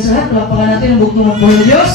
Sa palapakan natin ang bugtong ng buhay ng Diyos.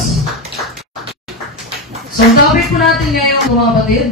So, ang topic po natin ngayon, mga kapatid,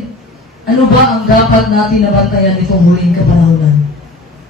ano ba ang dapat natin nabantayan itong huling kapanahonan?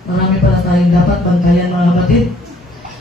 Marami pala tayong dapat bantayan, mga kapatid.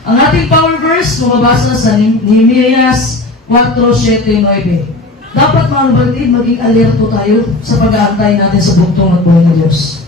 Ang ating power verse, mababasa sa Nehemias 4:7-9. Dapat, mga kapatid, maging alerto tayo sa pag-aantay natin sa bugtong ng buhay ng Diyos.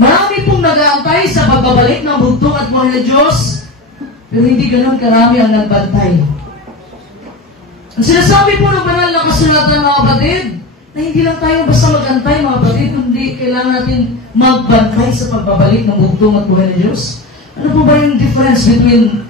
Marami pong nag-aantay sa pagbabalik ng bugtong at buhay ng Diyos, pero hindi ganoon karami ang nagbantay. Ang sinasabi po ng banal na kasulatan, mga kapatid, na hindi lang tayo basta mag-antay, mga kapatid, kundi kailangan natin magbantay sa pagbabalik ng bugtong at buhay ng Diyos. Ano po ba yung difference between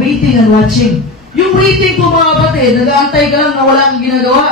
waiting and watching? Yung waiting po, mga kapatid, nag-aantay ka lang na wala kang ginagawa.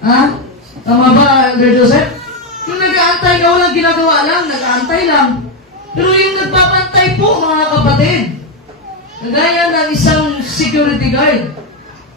Ha? Tama ba, Elder Joseph? Yung nag-aantay ka walang ginagawa lang, nag-aantay lang. Pero yung nagpapantay po, mga kapatid, kagaya ng isang security guard,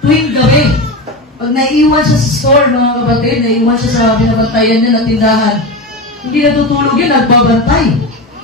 tuwing gabi, pag naiiwan siya sa store, mga kapatid, naiiwan siya sa binabantayan niya ng tindahan, hindi natutulog yan, nagbabantay.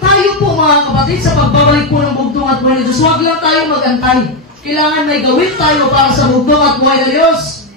Tayo po, mga kapatid, sa pagbabalik po ng bugtong at buhay ng Diyos, huwag lang tayo mag-antay. Kailangan may gawin tayo para sa bugtong at buhay ng Diyos.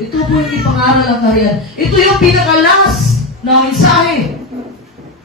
Ito po yung ipangaral ang kaharian. Ito yung pinakalas na mensahe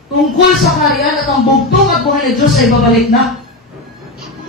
tungkol sa kaharian at ang bugtong at buhay ng Diyos ay babalik na.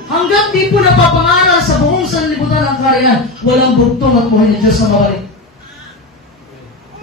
Hanggang di po napapangaral sa buong sanlibutan ng kaharian, walang bugtong at buhay ng Diyos na babalik.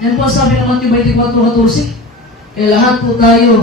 Yan po sabi ng Matthew 24:14. Kaya lahat po tayo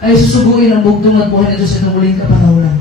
ay susubuin ang bugtong at buhay ng Diyos sa muling kapanahonan.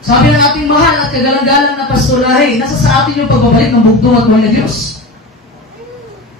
Sabi ng ating mahal at kagalang-galang na Pastor Lahi, nasa sa atin yung pagbabalik ng bugtong at buhay ng Diyos.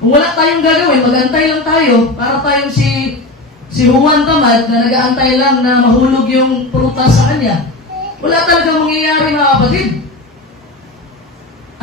Kung wala tayong gagawin, mag-antay lang tayo para tayong si Juan Tamad na nag-aantay lang na mahulog yung prutas sa kanya. Wala talagang mangyayari, mga kapatid.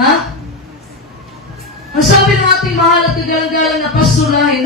Ha? Ang sabi ng ating mahal at kagalang-galang na Pastor Lahi,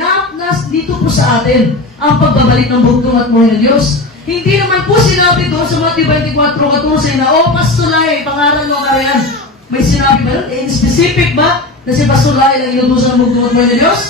dito po sa atin ang pagbabalik ng bugtong at buhay ng Diyos. Hindi naman po sinabi doon sa Matthew 24:14 na, Pastor Lahi, pangaral mo kaharian. May sinabi ba doon? Specific ba? Na si Pastor Lahi lang inutusan ng bugtong at buhay ng Diyos?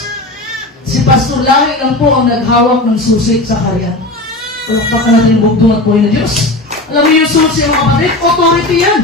Si Pastor Lahi lang po ang naghawak ng susi sa kaharian. Palakpakan natin yung bugtong at buhay ng Diyos. Alam mo yung susi, mga kapatid? Authority yan.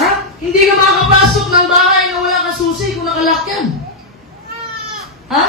Ha? Hindi ka makakapasok ng bahay na wala kang susi kung nakalak yan. Ha?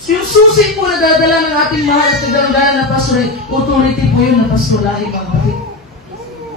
So yung susi po na dadala ng ating mahal at kagalang-galang na Pastor, authority po yun na Pastor Lahi, mga kapatid.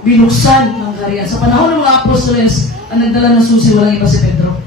Binuksan ng kaharian. Sa panahon ng mga apostoles, ang nagdala ng susi, walang iba si Pedro.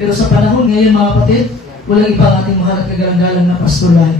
Pero sa panahon ngayon, mga kapatid, walang iba ang ating mahal at kagalang-galang na Pastor Lahi.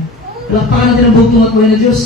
Palakpakan natin ang bugtong at buhay ng Diyos.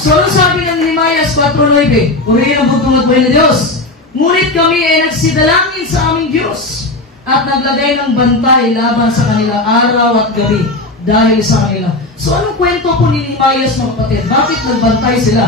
So, ano sabi ng Nehemias 4:9? Purihin ang bugtong at buhay ng Diyos. Ngunit kami ay nagsidalangin sa aming Diyos at naglagay ng bantay laban sa kanila araw at gabi dahil sa kanila. So, anong kwento po ni Nehemias, mga kapatid? Bakit nagbantay sila?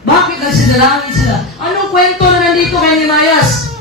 Bakit nagsidalangin sila? Anong kwento na nandito kay Nehemias?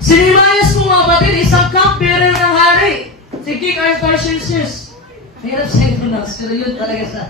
Si Nehemias po, mga kapatid, isang cupbearer ng hari. Si King Artaxerxes. Mahirap siya i-pronounce, pero yun talaga sa...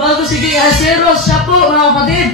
Bago si King Ahasuerus, siya po, mga kapatid.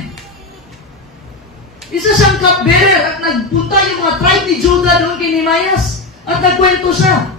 Isa siyang cupbearer at nagpunta yung mga tribe ni Judah doon kay Nehemias. At nagkwento siya.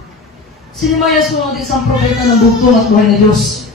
Si Nehemias po, isang propeta ng bugtong at buhay ng Diyos.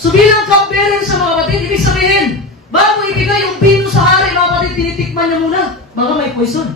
So bilang cupbearer sa mga kapatid, ibig sabihin, bago ibigay yung pino sa hari, mga kapatid, tinitikman niya muna. Baka may poison.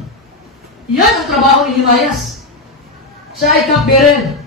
Yan ang trabaho ni Nehemias. Siya ay cupbearer.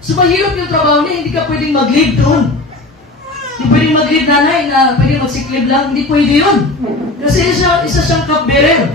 So mahirap yung trabaho niya, hindi ka pwedeng mag-lead doon. Hindi pwedeng mag-lead nanay na pwedeng magsiklib lang, hindi pwede yun. Kasi isa siyang cupbearer.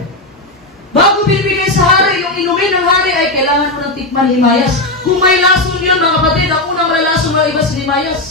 Bago binibigay sa hari, yung inumin ng hari ay kailangan mo ng tikman ni Nehemias. Kung may lason yun, mga kapatid, ang unang may lason na iba si Nehemias.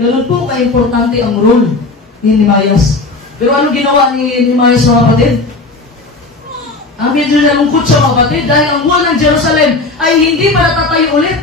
Ganun po ka-importante ang role ni Nehemias. Pero ano ginawa ni Nehemias, mga kapatid? Ang medyo nalungkot siya, mga kapatid, dahil ang wall ng Jerusalem ay hindi pa natatayo ulit.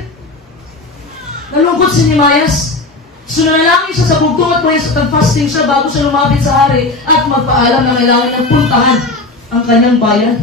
Nalungkot si Nehemias. So nanalangin siya sa bugtong at buhay, sa fasting siya bago siya lumapit sa hari at magpaalam na kailangan niyang puntahan ang kanyang bayan.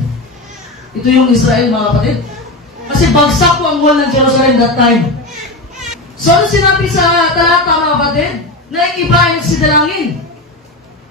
Ito yung Israel, mga kapatid. Kasi bagsak po ang wall ng Jerusalem that time. So ano sinabi sa talata, mga kapatid? Na yung iba ay nagsidalangin.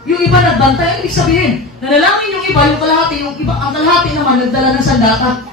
Yung iba nagbantay, ibig sabihin, nanalangin yung iba, yung kalahati, yung iba, ang kalahati naman nagdala ng sandata.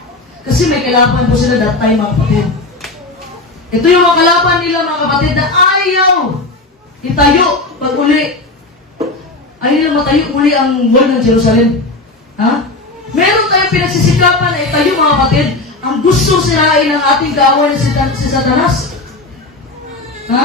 Kasi may kailangan po sila that time, mga kapatid. Ito yung mga kalaban nila, mga kapatid, na ayaw itayo pag uli. Ayaw nila matayo uli ang wall ng Jerusalem. Ha? Meron tayong pinagsisikapan na itayo, mga kapatid, ang gusto sirain ng ating kaaway na si Satanas. Ha?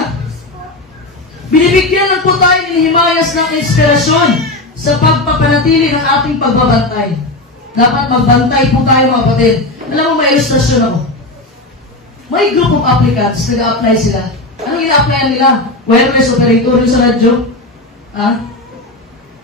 Binibigyan lang po tayo ni Nehemias ng inspirasyon sa pagpapanatili ng ating pagbabantay. Dapat magbantay po tayo, mga kapatid. Alam mo, may ilustrasyon ako. May group of applicants, nag-a-apply sila. Anong ina-applyan nila? Wireless operator yung sa radyo. Ha?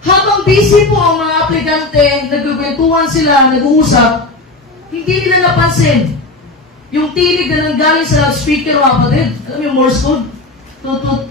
Habang busy po ang mga aplikante, nagkukwentuhan sila, nag-uusap, hindi nila napansin yung tinig na nanggaling sa loudspeaker, mga kapatid. Alam mo yung Morse code? Tut.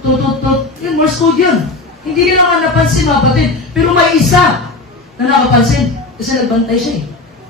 Yung Morse code yun. Hindi nila naman napansin, mga kapatid. Pero may isa na nakapansin. Kasi nagbantay siya eh.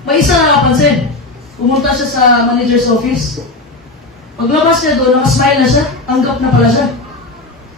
May isa na nakapansin. Pumunta siya sa manager's office. Paglabas niya doon, nakasmile na siya. Tanggap na pala siya.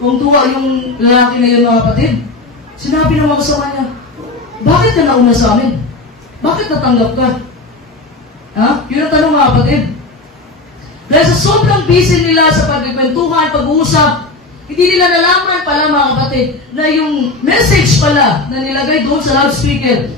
Kung tuwa yung lalaki na yun, mga kapatid, sinabi ng mga kasama niya, bakit ka nauna sa amin? Bakit natanggap ka? Ha? Yun ang tanong, mga kapatid. Dahil sa sobrang busy nila sa pagkikwentuhan, pag-uusap, hindi nila nalaman pala, mga kapatid, na yung message pala na nilagay doon sa loudspeaker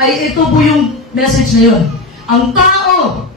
ay ito po yung message na yun. Ang tao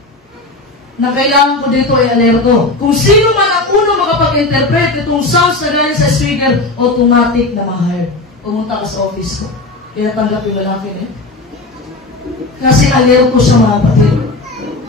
na kailangan ko dito ay alerto. Kung sino man ang uno makapag-interpret itong sounds na galing sa speaker, automatic na ma-hire. Pumunta ka sa office ko. Kaya tanggap yung lalaki niya. Kasi alerto siya, mga kapatid.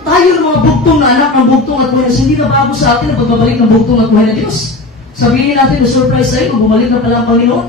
Tayo ng mga bugtong na anak ng bugtong at buhay, hindi na bago sa atin na pagbabalik ng bugtong at buhay na Diyos. Sabihin natin na surprise sa'yo kung bumalik na pala ang Panginoon.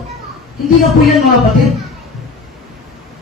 Hindi na po yan, mga kapatid.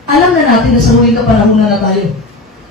Alam na natin na sa huling kapanahon na tayo.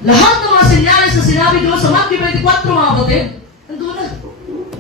Lahat ng mga senyales na sinabi doon sa Matthew 24, mga kapatid, nandun na.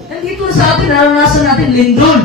Nandito na sa atin, naranasan natin lindol.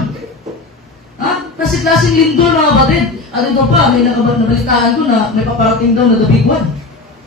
Ha? Kasi klaseng lindol, mga kapatid. At ito pa, may nabalitaan ko na may paparating daw na the big one.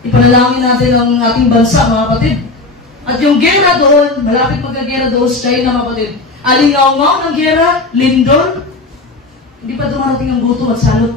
Ipanalangin natin ang ating bansa, mga kapatid. At yung gera doon, malapit magkagera doon sa China, mga kapatid. Alingaw-ngaw ng gera, lindol. Hindi pa dumarating ang gutom at salot.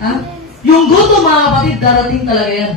Ha? Yung gutom, mga kapatid, darating talaga yan.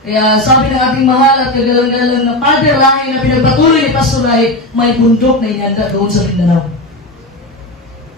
Kaya sabi ng ating mahal at kagalang-galang na Father Lahi na pinagpatuloy ni Pastor Lahi, may bundok na inanda doon sa Mindanao.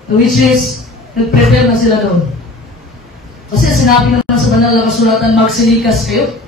Which is, nag-prepare na sila doon. Kasi sinabi naman sa banal na kasulatan, magsilikas kayo.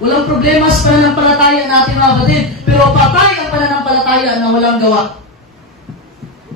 Walang problema sa pananampalataya natin, mga kapatid, pero patay ang pananampalataya na walang gawa.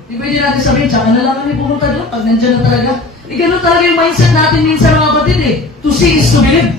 Di pwede natin sabihin, tsaka na lang kami pumunta doon pag nandiyan na talaga. Ganun talaga yung mindset natin minsan, mga kapatid eh. To see is to believe.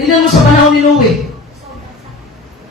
Tingnan mo sa panahon ni Noe.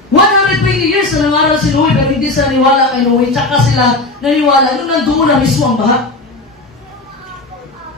120 years na nangaral si Noe, pero hindi sila naniwala kay Noe. Tsaka sila naniwala nung nandoon na mismo ang baha.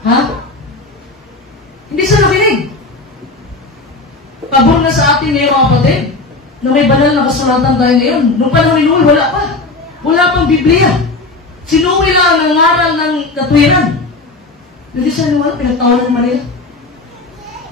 Ha? Hindi sila nakinig. Pabor na sa atin ngayon, mga kapatid, na may banal na kasulatan tayo ngayon. Nung panahon ni Noe, wala pa. Wala pang Biblia. Si Noe lang ang nangaral ng katwiran. Hindi siya naniwala, pinagtawanan ng Manila.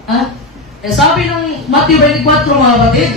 Ha? Sabi ng Matthew 24, mga kapatid,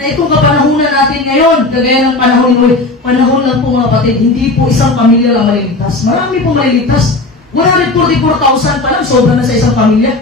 na itong kapanahunan natin ngayon, kagaya ng panahon ni Noe, panahon lang po, mga kapatid, hindi po isang pamilya lang maliligtas. Marami po maliligtas. 144,000 pa lang, sobra na sa isang pamilya.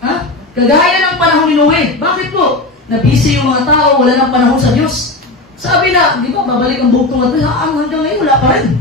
Ha? Kagaya ng panahon ni Noe. Bakit po? Nabisi yung mga tao, wala nang panahon sa Diyos. Sabi na, di ba, babalik ang bugtong at hanggang ngayon, wala pa rin.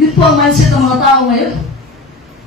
Yun po ang mindset ng mga tao ngayon.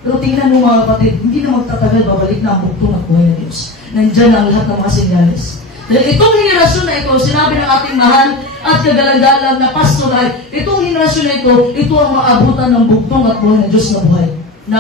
Pero tingnan mo, mga kapatid, hindi na magtatagal, babalik na ang bugtong at buhay na Diyos. Nandyan ang lahat ng mga senyales. Dahil itong henerasyon na ito, sinabi ng ating mahal at kagalang-galang na pastoral, itong henerasyon na ito ang maabutan ng bugtong at buhay ng Diyos na buhay. Na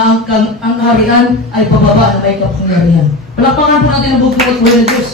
ang kaharian ay pababa na may kapangyarihan. Palakpakan po natin ang bugtong at buhay ng Diyos.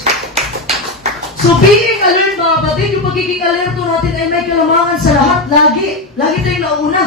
So being alert, mga kapatid, yung pagiging alerto natin ay may kalamangan sa lahat, lagi. Lagi tayong nauna.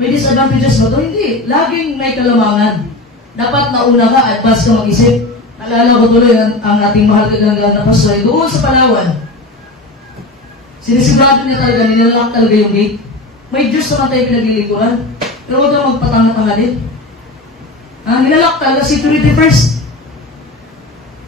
May disadvantages ba ito? Hindi. Laging may kalamangan. Dapat nauna ka at bas ka mag-isip. Alala ko tuloy ang ating mahal kagalang na pastor. Doon sa Palawan, sinisigurado niya talaga, nilalak talaga yung gate. May Diyos naman tayo pinaglilikuran. Pero huwag kang magpatanga-tanga din. Nilalak talaga, security first.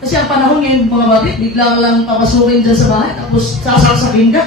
Kasi ang panahon ngayon, mga batid, bigla ka lang papasukin dyan sa bahay, tapos sasaksakin ka.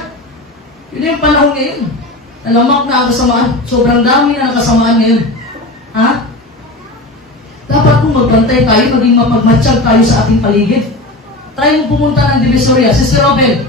Yun yung panahon ngayon. Nalamak na ang kasamaan. Sobrang dami na ang kasamaan ngayon. Ha? Dapat kung magbantay tayo, maging mapagmatsyag tayo sa ating paligid. Try mo pumunta ng Divisoria. Sister Robel,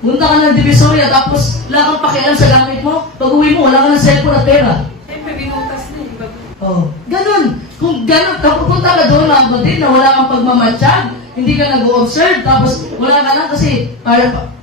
Punta ka ng Divisoria, tapos wala kang pakialam sa gamit mo. Pag uwi mo, wala ka ng cellphone at pera. Siyempre, binutas na eh. Oh, ganun. Kung ganun, pupunta ka doon mga kapatid na wala kang pagmamatsyag, hindi ka nag-observe, tapos wala ka lang kasi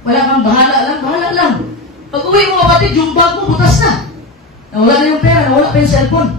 wala kang bahala lang. Pag uwi mo kapatid, yung bag mo butas na. Nawala na yung pera, nawala pa yung cellphone.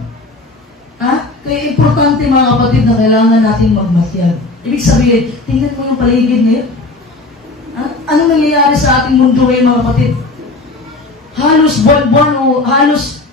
Ha? Kaya importante mga kapatid na kailangan natin magmatyag. Ibig sabihin, tingnan mo yung paligid ngayon. Ha? Ano nangyayari sa ating mundo ngayon mga kapatid? Halos buwan-buwan o halos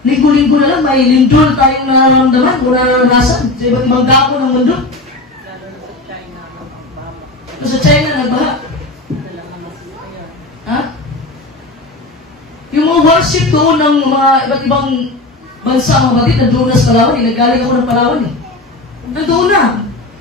linggo-linggo na lang, may lindol tayong nararamdaman o nararanasan sa iba't ibang dako ng mundo. Lalo na sa China, nagbaha. Sa China, nagbaha. Ha? Yung mga worship doon ng mga iba't ibang bansa, mga batid, nandoon na sa Palawan. Nagaling ako ng Palawan eh. Nandoon na.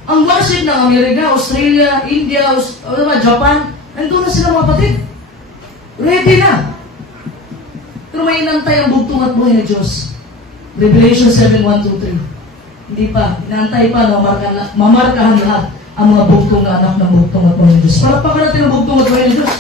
Ang worship ng Amerika, Australia, India, Japan, nandoon na sila mga batid. Ready na. Pero may inantay ang bugtong at buhay ng Diyos. Revelation 7:1-3. Hindi pa. Inantay pa na mamarkahan lahat ang mga bugtong na anak ng bugtong at buhay ng Diyos. Palakpakan natin ang bugtong at buhay ng Diyos.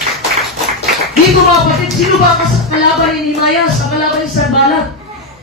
Dito mga kapatid, sino ba ang kalaban ni Nehemiah sa kalaban ni Sanballat?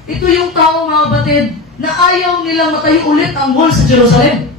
Ito yung tao mga kapatid na ayaw nilang matayo ulit ang wall sa Jerusalem.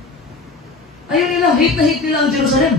Ayaw nila, hate na hate nila ang Jerusalem.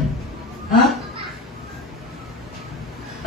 Ha?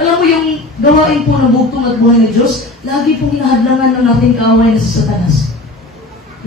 Alam mo yung gawain po ng bugtong at buhay ng Diyos, lagi pong hinahadlangan ng ating kaaway na si Satanas.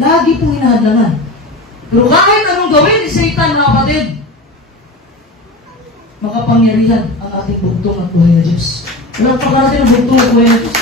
Lagi pong hinahadlangan. Pero kahit anong gawin ni Satan, mga kapatid, makapangyarihan ang ating bugtong at buhay ng Diyos. Walang pagkarating ng bugtong at buhay ng Diyos.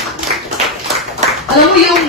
Alam mo yung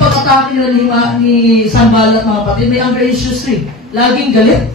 pag-atake nila ni Sanballat, mga kapatid, may anger issues rin. Laging galit.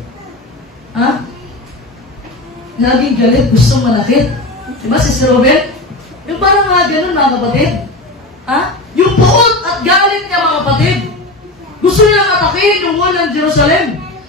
Ha? Laging galit, gustong manakit. Diba, Sister Robert? Yung parang mga ganun, mga kapatid. Ha? Yung buot at galit niya, mga kapatid. Gusto nilang atakihin yung wall ng Jerusalem.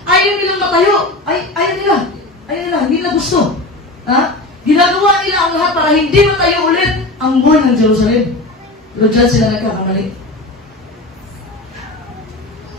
Ayaw nilang matayo. Ayaw nila. Hindi nila gusto. Ha? Ginagawa nila ang lahat para hindi matayo ulit ang wall ng Jerusalem. Pero dyan sila nagkakamali.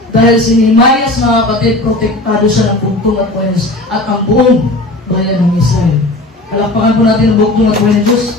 Dahil si Nehemiah, mga kapatid, protektado siya ng bugtong at buhay ng Diyos at ang buong bayan ng Israel. Palakpakan po natin ang bugtong at buhay ng Diyos.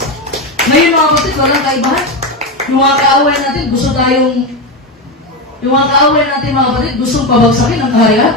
Ngayon mga kapatid, walang kaibahan. Yung mga kaaway natin, mga kapatid, gustong pabagsakin ang kaharian.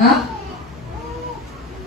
Ha?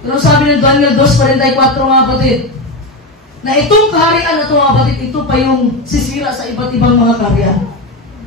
Pero sabi ni Daniel 2:44, mga kapatid, na itong kaharian na ito, mga kapatid, ito pa yung sisira sa iba't ibang mga kaharian.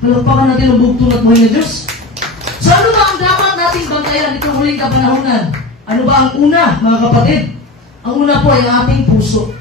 Palakpakan natin ang bugtong at buhay ng Diyos. So ano ba ang dapat nating bantayan itong huling kapanahunan? Ano ba ang una, mga kapatid? Ang una po ay ang ating puso.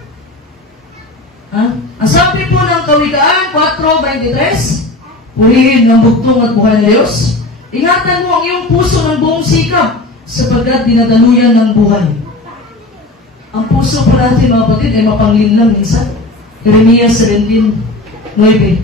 Ha? Ang sabi po ng Kawikaan 4:23, pulihin ng bugtong at buhay ng Diyos. Ingatan mo ang iyong puso ng buong sikap sapagkat dinadaluyan ng buhay. Ang puso po natin, mga kapatid, ay mapanglinlang minsan. Jeremiah 17:9.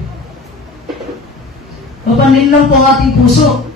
Mapanglinlang po ang ating puso.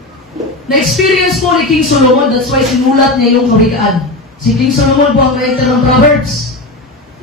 Na-experience po ni King Solomon, that's why sinulat niya yung Kawikaan. Si King Solomon po ang writer ng Proverbs.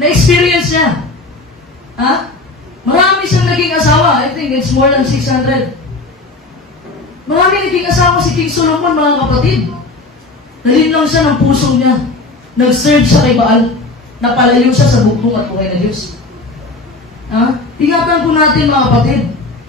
Na-experience niya. Ha? Marami siyang naging asawa. I think it's more than 600. Marami naging asawa si King Solomon, mga kapatid. Nalinlang siya ng puso niya. Nag-serve siya kay Baal. Napalayo siya sa bugtong at buhay na Diyos. Ha? Ingatan po natin, mga kapatid.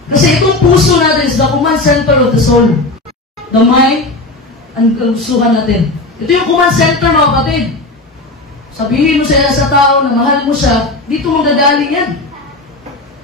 Kasi itong puso natin is the command center of the soul. The mind, ang kagustuhan natin. Ito yung command center, mga kapatid. Sabihin mo sa tao na mahal mo siya, dito manggagaling yan.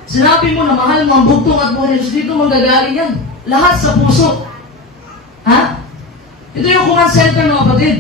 Sinabi mo na mahal mo ang bugtong at buhay ng Diyos, dito manggagaling yan. Lahat sa puso. Ha? Ito yung command center, mga kapatid.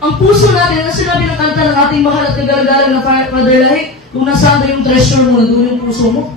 Ang puso natin, na sinabi ng kanta ng ating mahal at kagalagang na Father Lahi, kung nasaan yung treasure mo, nandun yung puso mo.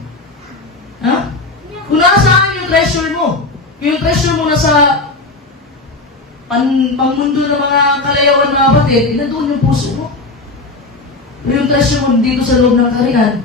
Ha? Kung nasaan yung treasure mo, yung treasure mo nasa pangmundo ng mga kalayawan, mga kapatid, nandun yung puso mo. Yung treasure mo dito sa loob ng kaharian,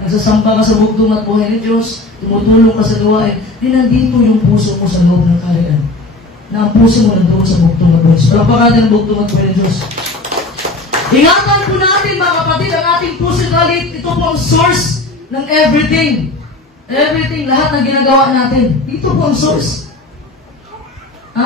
nagsasamba ka sa bugtong at buhay ng Diyos, tumutulong ka sa gawain, di nandito yung puso mo sa loob ng kaharian. Na ang puso mo nandoon sa bugtong at buhay ng Diyos. Palakpakan natin ang bugtong at buhay ng Diyos. Ingatan po natin, mga kapatid, ang ating puso galit. Ito po ang source ng everything. Everything, lahat ng ginagawa natin. Dito po ang source.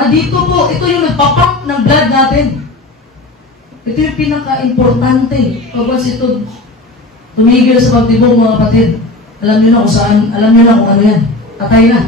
Dito po, ito yung nagpapump ng blood natin. Ito yung pinaka-importante. Pag once ito tumigil sa pagtibong, mga kapatid, alam niyo na kung saan, alam niyo na kung ano yan. Patay na.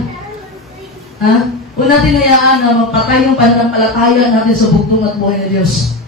Ha? Huwag natin hayaan na mapatay yung pananampalataya natin sa bugtong at buhay ng Diyos.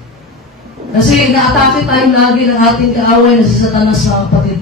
Kasi naatake tayo lagi ng ating kaaway na si Satanas, mga kapatid.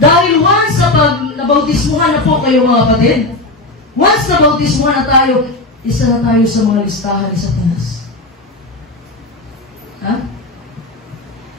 Dahil once na pag nabautismuhan na po kayo, mga kapatid, once na bautismuhan na tayo, isa na tayo sa mga listahan ni Satanas. Ha?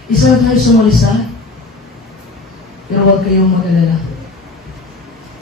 Isa na tayo sa mga listahan. Pero huwag kayong mag-alala.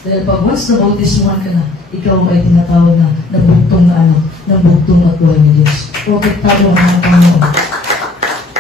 Dahil pag once na bautismuhan ka na, ikaw ay tinatawag na nabugtong na ano, nabugtong at buhay ni Diyos. Protektado ang mga Panginoon.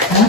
Ha?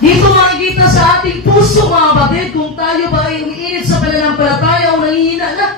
Dito makikita sa ating puso, mga kapatid, kung tayo ba ay umiinit sa pananampalataya o nangihina na.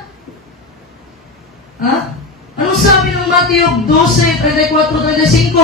Ha? Anong sabi ng Matthew 12:34-35?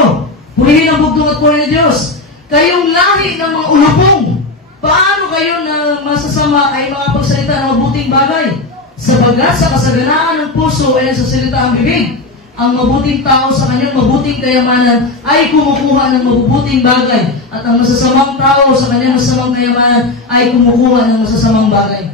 Purihin ang bugtong at buhay ni Diyos. Kayong lahi ng mga ulupong, paano kayo na masasama ay makapagsalita ng mabuting bagay? Sabagat sa kasaganaan ng puso ay nagsasalita ang bibig. Ang mabuting tao sa kanyang mabuting kayamanan ay kumukuha ng mabubuting bagay. At ang masasamang tao sa kanyang masasamang kayamanan ay kumukuha ng masasamang bagay.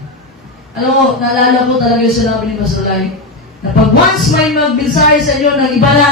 Alam mo, naalala ko talaga yung sinabi ni Pastor Lai, na pag once may magmensahe sa inyo ng iba na,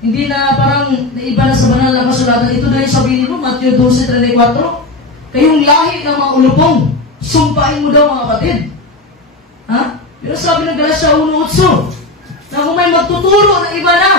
hindi na parang naiba na sa banal na kasulatan, ito na yung sabihin mo, Matthew 12:34, kayong lahi ng mga ulupong, sumpain mo daw, mga kapatid. Ha? Pero sabi ng Galatia 1:8, na kung may magtuturo ng iba na,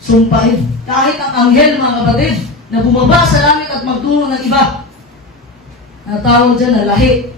sumpain. Kahit ang anghel, mga kapatid, na bumaba sa langit at magturo ng iba. Natawag dyan na lahi.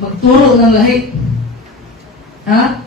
Magturo ng lahi. Ha?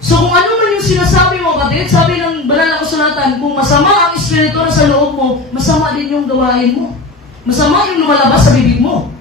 So kung ano man yung sinasabi mo, kapatid, sabi ng banal na kasulatan, kung masama ang espiritu na sa loob mo, masama din yung gawain mo. Masama yung lumalabas sa bibig mo.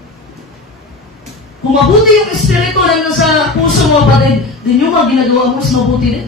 Kung mabuti yung espiritu na nasa puso mo, kapatid, din yung mga ginagawa mo is mabuti din.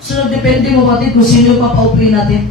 So, depende mo, kapatid, kung sino yung papaupuin natin.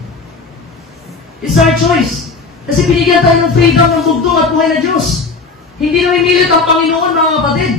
It's our choice. Kasi binigyan tayo ng freedom ng bugtong at buhay na Diyos. Hindi na mimilit ang Panginoon, mga kapatid.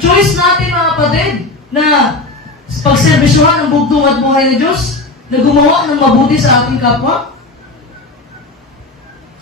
Choice natin, mga kapatid, na pagservisyohan ng bugtong at buhay na Diyos, na gumawa ng mabuti sa ating kapwa.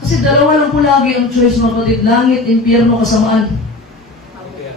Kasi dalawa lang po lagi ang choice, mga kapatid. Langit, impyerno, kasamaan.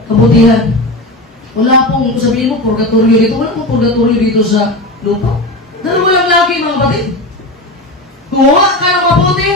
Kabutihan. Wala pong, sabihin mo, purgatorio dito. Wala pong purgatorio dito sa lupa. Dalawa lang lagi, mga kapatid. Gumawa ka ng mabuti,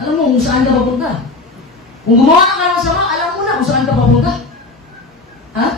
alam mo kung saan ka papunta. Kung gumawa ka ng masama, alam mo na kung saan ka papunta. Ha?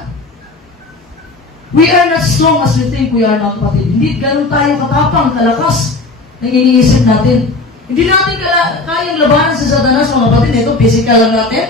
We are not strong as we think we are, mga kapatid. Hindi ganun tayo katapang, kalakas, na iniisip natin. Hindi natin kayang labanan sa Satanas, mga kapatid. Ito, physical lang natin.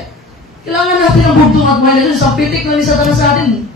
Kailangan natin ang bugtong at buhay na Diyos. Sa pitik na ni Satanas sa atin.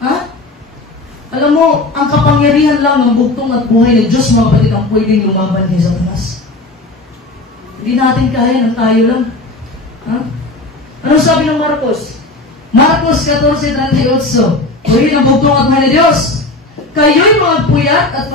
Ha? Alam mo, ang kapangyarihan lang ng bugtong at buhay ng Diyos, mga kapatid, ang pwedeng lumaban kay Satanas. Hindi natin kaya ng tayo lang. Ha? Anong sabi ng Marcos? Marcos 14:38. Purihin ang bugtong at buhay ng Diyos. Kayo'y magpuyat at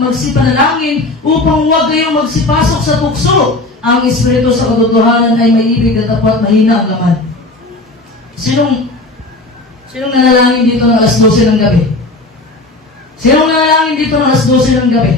magsipanalangin upang huwag kayong magsipasok sa tukso. Ang espiritu sa katotohanan ay may ibig at tapat, mahina ang laman. Sinong nanalangin dito ng alas 12 ng gabi? Sinong nanalangin dito ng alas 12 ng gabi?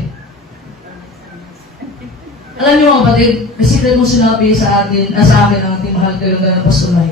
Alam niyo, mga kapatid, kasi kaya mong sinabi sa amin ang ating mahal kayo ng Pastor Lai.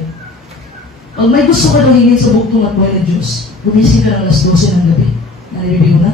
Pag may gusto ka daw hingin sa bugtong at buhay ng Diyos, gumising ka ng alas 12 ng gabi. Naririnig mo na?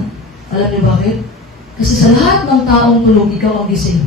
Alam niyo bakit? Kasi sa lahat ng taong tulog, ikaw ang gising.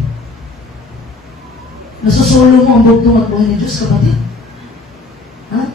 Nasusulo mo ang bugtong at buhay ng Diyos, kapatid. Ha?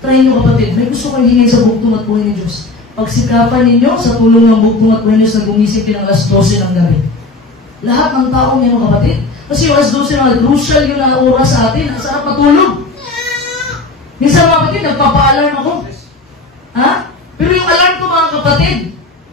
Try nyo, kapatid. May gusto kayo hingin sa bugtong at buhay ng Diyos. Pagsikapan ninyo sa tulong ng bugtong at buhay ng Diyos na gumising din ng alas 12 ng gabi. Lahat ng taong yan, kapatid. Kasi yung alas 12 ng crucial yun na oras sa atin. Ang sarap matulog. Minsan, mga kapatid, nagpapa-alarm ako. Ha? Pero yung alarm ko, mga kapatid,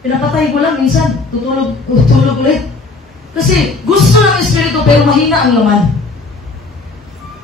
pinapatay ko lang minsan. Tutulog ulit. Kasi gusto ng espiritu pero mahina ang laman.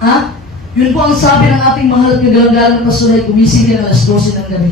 Ha? Yun po ang sabi ng ating mahal at kagalang-galang na Pastor Lai, gumising din alas 12 ng gabi.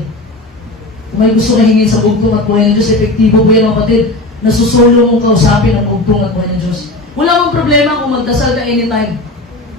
Kung may gusto na hingin sa bugtong at buhay ng Diyos, epektibo po yan, mga kapatid. Nasusulo mong kausapin ang bugtong at buhay ng Diyos. Wala akong problema kung magdasal ka anytime.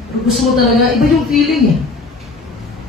Pero gusto mo talaga, iba yung feeling eh.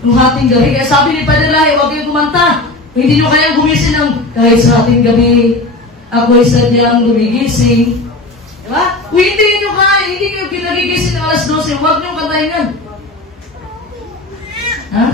Yung hating gabi. Kaya sabi ni Padre Lai, huwag kayong kumanta. Kung hindi nyo kayang gumising ng kahit sa hating gabi. ako'y sadyang gumigising. Diba? Kung hindi nyo kaya, hindi nyo kinagigising ng alas 12, huwag nyo kantahin yan. Ha?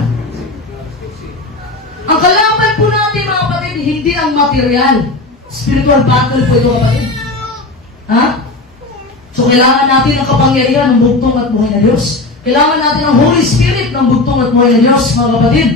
Ang kalaban po natin, mga kapatid, hindi ang material. Spiritual battle po ito, kapatid. Ha? So, kailangan natin ang kapangyarihan ng bugtong at buhay na Diyos. Kailangan natin ang Holy Spirit ng bugtong at buhay na Diyos, mga kapatid.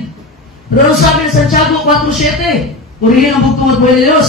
Pero ano sabi ng Santiago 4:7? Purihin ang bugtong at buhay na Diyos.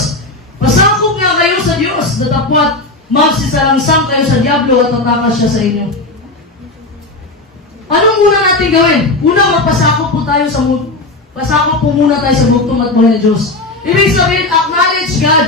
Pasakop nga kayo sa Diyos, datapwat magsisalangsang kayo sa Diablo at tatakas siya sa inyo. Anong una natin gawin? Una, magpasakop po tayo sa pasakop po muna tayo sa bugtong at buhay na Diyos. Ibig sabihin, acknowledge God.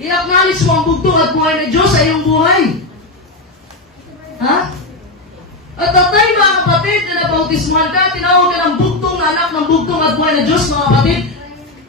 I-acknowledge mo ang bugtong at buhay na Diyos sa iyong buhay. Ha? At tatay, mga kapatid, na nabautismuhan ka, tinawag ka ng bugtong na anak ng bugtong at buhay na Diyos, mga kapatid.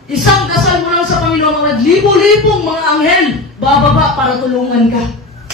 Isang dasal mo lang sa Panginoon, mga libo-libong mga anghel, bababa para tulungan ka.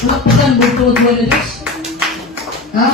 Malakpakan bugtong at buhay na Diyos. Ha?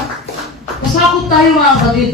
Pasakop tayo, mga kapatid.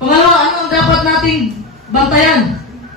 Pangalawa, ano ang dapat nating bantayan?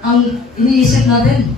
Ang iniisip natin.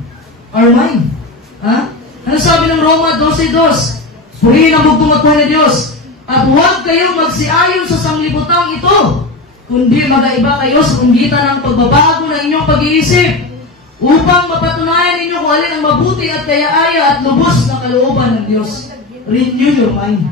Our mind. Ha? Ano sabi ng Roma 12:2? Purihin ang bugtong at buhay na Diyos. At huwag kayong magsiayon sa sanglibutang ito, kundi magaiba kayo sa pagitan ng pagbabago ng inyong pag-iisip, upang mapatunayan ninyo kung alin ang mabuti at kaya-aya at lubos na kalooban ng Diyos. Renew your mind.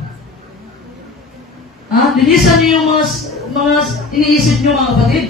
Ha? Linisan niyo yung mga iniisip niyo, mga kapatid.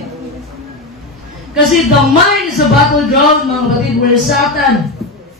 Kasi the mind is a battleground, mga kapatid, where Satan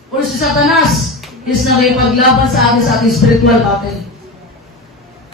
or si Satanas is nakipaglaban sa ating spiritual battle.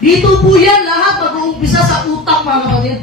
Dito po yan, lahat mag-uumpisa sa utak, mga kapatid.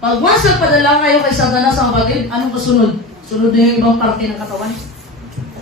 Pag once nagpadala kayo kay Satanas, mga kapatid, anong kasunod? Sunod na yung ibang parte ng katawan.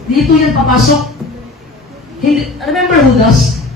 Dito yan papasok. Remember Judas?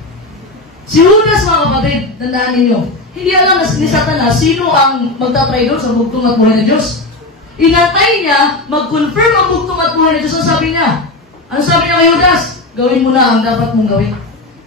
Si Judas, mga kapatid, tandaan ninyo, hindi alam ni Satanas sino ang magtatraidor sa bugtong at buhay na Diyos. Inatay niya, mag-confirm ang bugtong at buhay na Diyos. Ang sabi niya? Ano sabi niya kay Judas? Gawin mo na ang dapat mong gawin.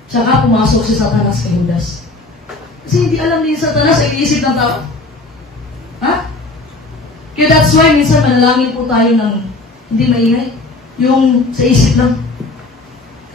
Tsaka pumasok si Satanas kay Judas. Kasi hindi alam ni Satanas ang iniisip ng tao. Ha? Kaya that's why minsan manalangin po tayo ng hindi maingay. Yung sa isip lang.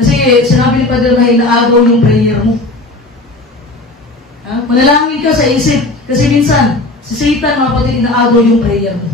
Kasi sinabi ni Padre na inaagaw yung prayer mo. Ha? Manalangin ka sa isip. Kasi minsan, si Satan, mga kapatid, inaagaw yung prayer mo.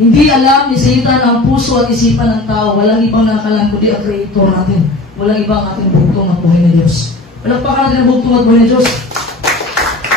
Hindi alam ni Satan ang puso at isipan ng tao. Walang ibang nakakalan kundi ang Creator natin. Walang ibang ating bugtong at buhay na Diyos. Palagpakan natin ang bugtong at buhay na Diyos.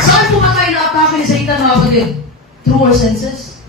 Saan po ba tayo na-atake ni Satan, mga kapatid? Through our senses.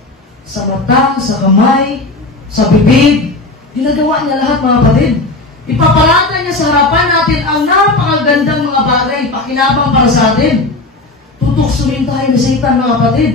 Sa mata, sa kamay, sa bibig. Ginagawa niya lahat, mga kapatid. Ipaparata niya sa harapan natin ang napakagandang mga bagay, pakinabang para sa atin. Tutuksuin tayo ni Satan, mga kapatid.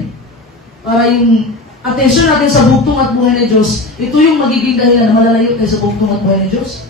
Para yung atensyon natin sa bugtong at buhay na Diyos, ito yung magiging dahilan na malalayo tayo sa bugtong at buhay na Diyos.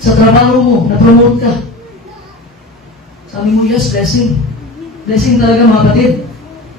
Sa trabaho mo, na-promote ka. Sabi mo, yes, blessing. Blessing talaga, mga kapatid.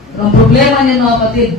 Pero ang problema niyan, mga kapatid,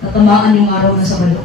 natamaan yung araw na Sabado.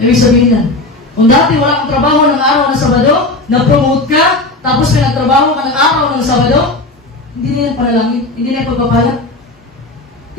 Ibig sabihin yan, kung dati wala kang trabaho ng araw na Sabado, na-promote ka, tapos may nagtrabaho ka ng araw ng Sabado, hindi na yan panalangin, hindi na yan pagpapala.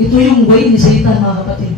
Ito yung way ni Satan, mga kapatid,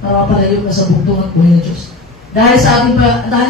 para mapalayo ka sa bugtong at buhay na Diyos. Dahil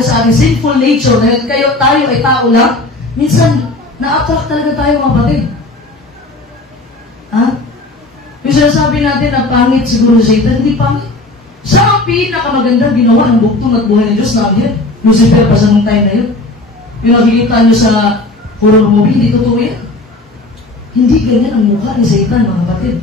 sa ating sinful nature, dahil tayo ay tao lang, minsan, na-attract talaga tayo, mga kapatid. Ha? Yung sinasabi natin na pangit siguro si Satan, hindi pangit. Siya ang pinakamagandang ginawa ng bugtong at buhay ng Diyos na yan. Lucifer pa sa nung time na yun. Yung nakikita nyo sa horror movie, hindi totoo yan. Hindi ganyan ang mukha ni Satan, mga kapatid.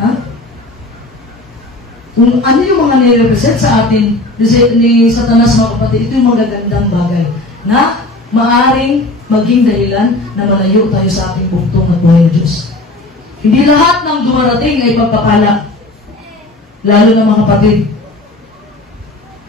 Ha? Kung ano yung mga nire-represent sa atin ni Satanas, mga kapatid, ito yung magagandang bagay na maaring maging dahilan na malayo tayo sa ating bugtong at buhay ng Diyos. Hindi lahat ng dumarating ay pagpapala. Lalo na, mga kapatid,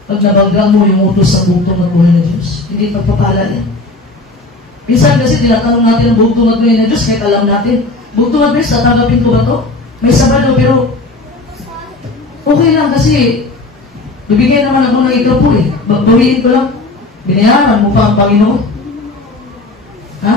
pag nabangga mo yung utos sa bugtong at buhay ng Diyos, hindi pagpapala yan. Minsan kasi tinatanong natin ang bugtong at buhay ng Diyos kahit alam natin, bugtong at buhay, tatanggapin ko ba to? May Sabado, pero okay lang kasi bibigyan naman ako ng ikaw po eh. Bawiin ko lang. Binayaran mo pa ang Panginoon. Ha?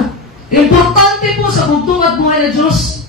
Importante po sa bugtong at buhay na Diyos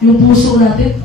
yung puso natin.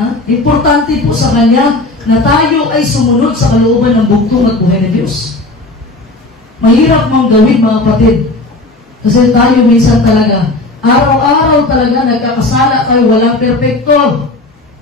Ha? Importante po sa Kanya na tayo ay sumunod sa kalooban ng bugtong at buhay ng Diyos. Mahirap mang gawin, mga kapatid. Kasi tayo minsan talaga, araw-araw talaga nagkakasala tayo, walang perpekto.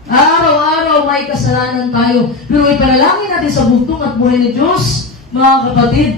Araw-araw may kasalanan tayo. Pero ipanalangin natin sa bugtong at buhay ng Diyos, mga kapatid,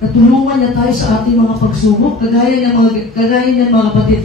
natulungan niya tayo sa ating mga pagsubok. Kagaya niyan, mga kapatid.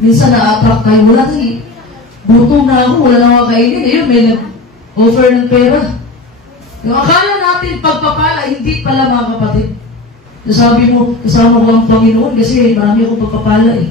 Minsan na-attract tayo, wala tayo. Gutom na ako, wala na ako kainin. Ayun, may nag-offer ng pera. Yung akala natin pagpapala, hindi pala, mga kapatid. Sabi mo, kasama ko ang Panginoon kasi marami akong pagpapala eh.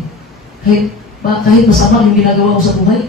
Kahit masama yung ginagawa ko sa buhay.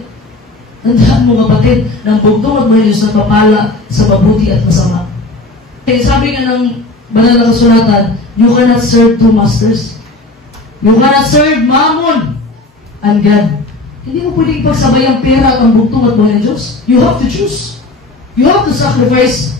Tandaan mo, kapatid, ng bugtong at buhay Diyos na papala sa mabuti at masama. Sabi nga ng banal na kasulatan, you cannot serve two masters. You cannot serve Mammon and God. Hindi mo pwedeng pagsabay ang pera at ang bugtong at buhay ng Diyos. You have to choose. You have to sacrifice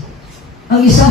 ang isa.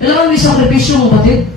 Kailangan mo isakripisyo mo, kapatid.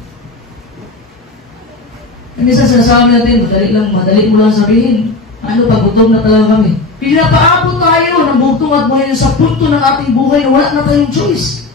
Minsan sinasabi natin, madali mo lang sabihin. Ano, pagutom na talaga kami. Pinapaabot tayo ng bugtong at buhay sa punto ng ating buhay na wala na tayong choice.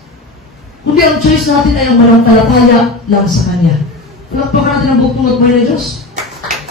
Kundi ang choice natin ay ang mananampalataya lang sa Kanya. Palakpakan natin ang bugtong at buhay ng Diyos.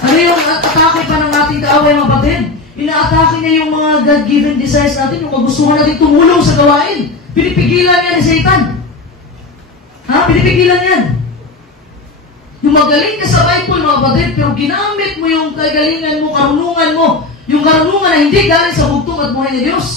Ano yung atake pa ng ating kaaway, mga kapatid? Inaatake niya yung mga God-given desires natin, yung magustuhan natin tumulong sa gawain. Pinipigilan niya ni Satan. Ha? Pinipigilan yan. Yung magaling ka sa Bible, mga kapatid, pero ginamit mo yung kagalingan mo, karunungan mo, yung karunungan na hindi galing sa bugtong at buhay ng Diyos.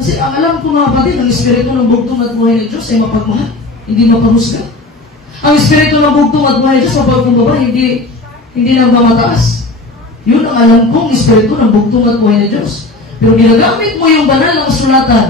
Kasi ang alam ko, mga kapatid, ang espiritu ng bugtong at buhay ng Diyos ay mapagmahal, hindi mapahusga. Ang espiritu ng bugtong at buhay ng Diyos, mapagkumbaba, hindi nagmamataas. Yun ang alam kong espiritu ng bugtong at buhay ng Diyos. Pero ginagamit mo yung banal na kasulatan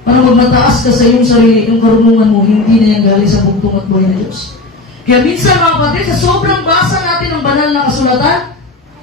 para magmataas ka sa iyong sarili, yung karunungan mo, hindi na yan galing sa bugtong at buhay ng Diyos. Kaya minsan, mga kapatid, sa sobrang basa natin ng banal na kasulatan,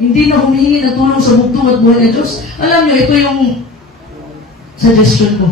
hindi na humihingi na tulong sa bugtong at buhay ng Diyos. Alam niyo, ito yung suggestion ko.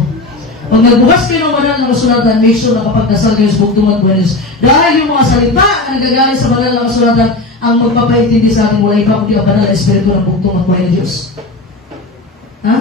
Pag nagbukas kayo ng banal na kasulatan, make sure na kapag dasal kayo sa bugtong at buhay ng Diyos. Dahil yung mga salita na nagagaling sa banal na kasulatan, ang magpapaintindi sa atin, wala iba kundi ang banal na espiritu ng bugtong at buhay ng Diyos. Ha?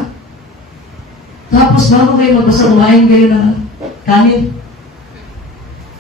Tapos bago kayo magbasa, kumain kayo ng kanin.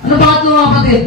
Ano pangatlo, mga kapatid?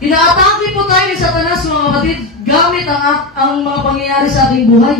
Inaatake po tayo ni Satanas, mga kapatid, gamit ang mga pangyayari sa ating buhay.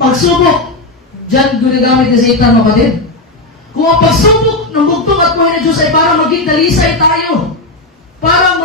Pagsubok, dyan ginagamit ni Satan, mga kapatid. Kung ang pagsubok ng bugtong at buhay ng Diyos ay para maging dalisay tayo, para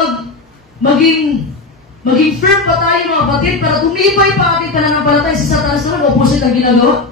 maging firm pa tayo, mga kapatid, para tumibay pa ating pananampalataya, si Satanas na opposite ang ginagawa.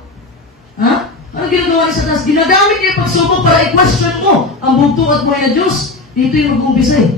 Ha? Ano ginagawa ni Satanas? Ginagamit niya yung pagsubok para i-question mo ang bugtong at buhay ng Diyos. Dito yung mag-uumpisa eh.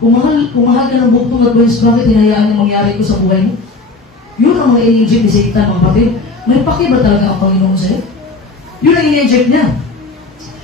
Kung mahal ka ng bugtong at buhay ng Diyos, bakit hinayaan niya mangyari ko sa buhay mo? Yun ang mga i-inject ni Satan, mga kapatid. May paki ba talaga ang Panginoon sa'yo? Yun ang i-inject niya.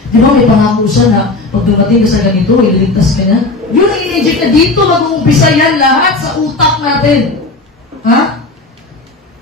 Di ba may pangako siya na pag dumating ka sa ganito, ililigtas ka niya? Yun ang i-inject niya. Dito mag-uumpisa yan lahat sa utak natin. Ha?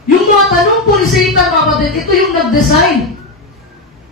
Yung mga tanong po ni Satan, mga kapatid, ito yung nag-design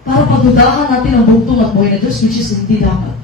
para pagdudahan natin ang bugtong at buhay ng Diyos, which is hindi dapat.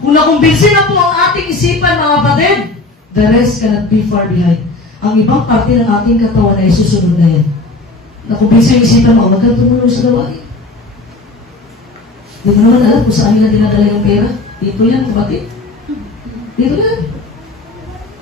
Kung nakumbinsin na po ang ating isipan, mga kapatid, the rest cannot be far behind. Ang ibang parte ng ating katawan ay susunod na yan. Nakumbinsin yung isipan mo, huwag kang tumulong sa gawain. Di mo naman alam kung saan nila dinadala yung pera. Dito yan, kapatid. Dito yan.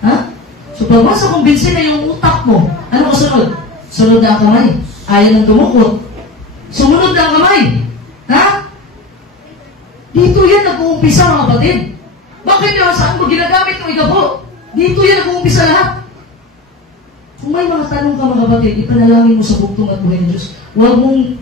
Ha? So, pag masa kumbinsin na yung utak mo, ano kasunod? Sunod na ang kamay. Ayaw ng tumukot. Sumunod na ang kamay. Ha? Dito yan nag-uumpisa, mga kapatid. Bakit yun? Saan mo ginagamit ng igabo? Dito yan nag-uumpisa lahat. Kung may mga tanong ka, mga kapatid, ipanalangin mo sa bugtong at buhay ng Diyos. Huwag mong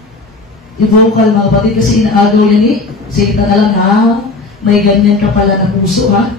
i-vocal, mga kapatid, kasi inaagaw yan eh. Satan na lang, may ganyan ka pala na puso, ha?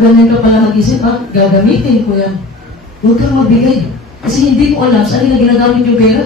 Ganyan ka pala mag-isip, gagamitin ko yan. Huwag kang magbigay. Kasi hindi mo alam saan nila ginagamit yung pera.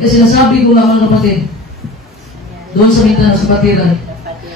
Kaya sinasabi ko nga, mga kapatid, doon sa Mindanao, sa Patiran,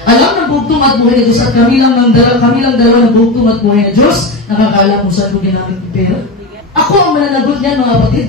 alam ng bugtong at buhay ng Diyos at kami lang dalawa ng bugtong at buhay ng Diyos, nakakaalam kung saan ko ginamit yung pera. Ako ang mananagot niyan, mga kapatid.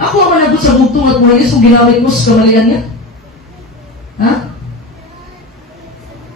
Ako ang mananagot sa bugtong at buhay ng Diyos kung ginamit mo sa kamalian niya. Ha?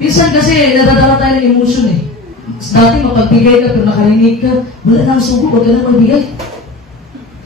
Minsan kasi, nadadala tayo ng emotion eh. Dati mapagbigay ka, pero nakarinig ka, wala nang sugo, huwag ka lang magbigay.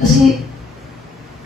Kasi,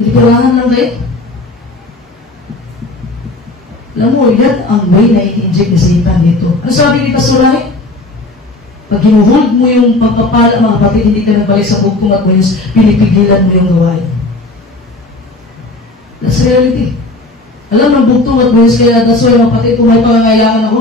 liberahan lang kayo. Alam mo, yan ang way na i-inject ni Satan dito. Ano sabi ni Pastor Rai? Pag hinuhold mo yung pagpapala, mga kapatid, hindi ka nagbalik sa bugtong at mayos, pinipigilan mo yung gawain. That's reality. Alam ng bugtong at mayos, kaya that's why, mga kapatid, kung may pangangailangan ako,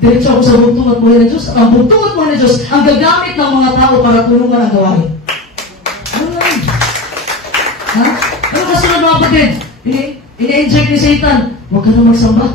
diretso ako sa bugtong at buhay ng Diyos. Ang bugtong at buhay ng Diyos, ang gagamit ng mga tao para tulungan ang gawain. Ano lang? Ha? Ano kasunod, mga kapatid? Ina-inject ni Satan. Huwag ka na magsamba.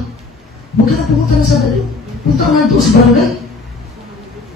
Huwag ka na pumunta na sa dalo. Punta ka na doon sa barangay.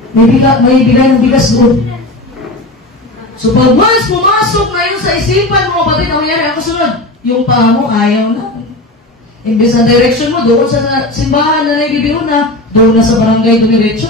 May bigay ng bigas doon. So pag once pumasok na yun sa isipan mo, kapatid, ang nangyari, ang kasunod, yung paa mo, ayaw na. Imbes na direction mo, doon sa simbahan na naibibiro na, doon na sa barangay dumiretso.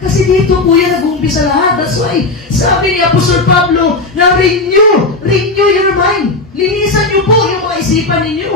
Kasi dito po yan nag-uumpisa lahat. That's why, sabi ni Apostol Pablo, na renew your mind. Linisan niyo po yung mga isipan ninyo.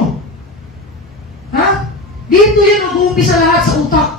Ha? Dito yan nag-uumpisa lahat sa utak.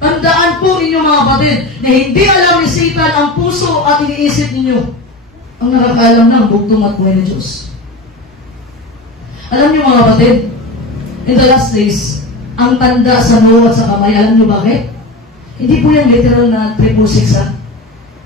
Tandaan po ninyo mga kapatid, na hindi alam ni Satan ang puso at iniisip ninyo. Ang nakakaalam na ang bugtong at buhay ng Diyos. Alam niyo mga kapatid, in the last days, ang tanda sa noo at sa kamay, alam niyo bakit? Hindi po yan literal na 666, ha?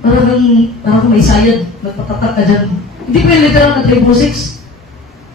Parang may sayad, magpatatak ka dyan. Hindi po yan literal na 666.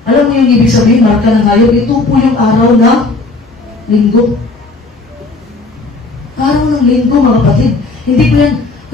Alam mo yung ibig sabihin, marka ng hayop, ito po yung araw ng linggo. Araw ng linggo, mga kapatid. Hindi po yan,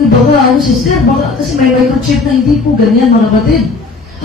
baka, sister, baka, kasi may microchip na hindi po ganyan, mga kapatid.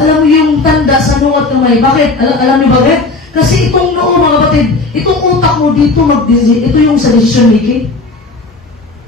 Alam mo yung tanda sa noo at kamay. Bakit? Alam niyo bakit? Kasi itong noo, mga kapatid, itong utak mo dito, ito yung sa decision making.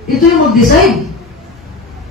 Ito yung mag-decide.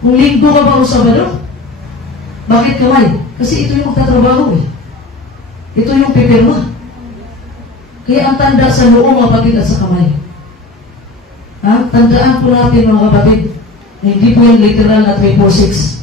Kung linggo ka ba o Sabado? Bakit kamay? Kasi ito yung magtatrabaho eh. Ito yung pipirma. Kaya ang tanda sa noo, mga kapatid, at sa kamay. Ha? Tandaan po natin, mga kapatid, hindi po yung literal na 346.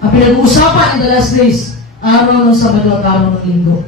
Ang pinag-uusapan in the last days, araw ng Sabado at araw ng linggo.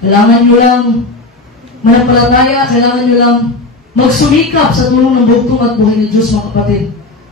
Kailangan nyo lang manampalataya, kailangan nyo lang magsumikap sa tulong ng bugtong at buhay ng Diyos, mga kapatid.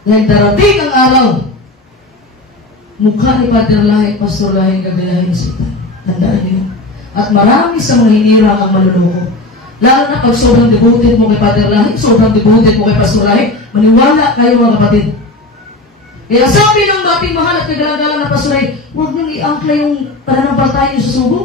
Dahil darating ang araw, mukha ni Father Lahi, Pastor Lahi, gabilahin si Satan. Tandaan niyo. At marami sa mga hinirang ang maluloko. Lalo na pag sobrang devoted mo kay Father Lahi, sobrang devoted mo kay Pastor Lahi, maniwala kayo, mga kapatid. Kaya sabi ng dating mahal at kagalang-galang na Pastor Lahi, huwag niyong i-angkla yung pananampalataya niyo sa sugo.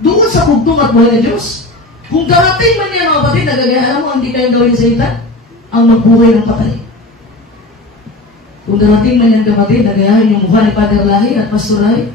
Doon sa bugtong at buhay ng Diyos. Kung darating man yan, mga kapatid, alam mo, hindi kayang gawin sa Satan, ang magbuhay ng patay. Kung darating man yan, kapatid, nagayahin yung mukha ni Father Lahi at Pastor Lahi,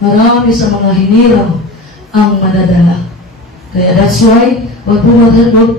marami sa mga hinirang ang manadala. Kaya that's why, wag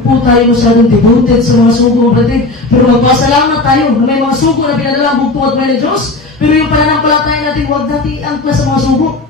po tayo masyadong devoted sa mga sugo, kapatid. Pero magpasalamat tayo na may mga sugo na pinadala ang bugtong at buhay ng Diyos. Pero yung pananampalataya natin, huwag natin iangkla sa mga sugo.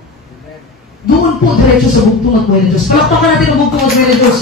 Doon po diretso sa bugtong at buhay ng Diyos. Palakpakan natin ang bugtong at buhay ng Diyos.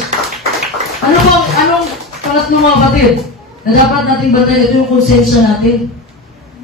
Anong pangatlo, mga kapatid, na dapat nating bantayan? Ito yung konsensya natin.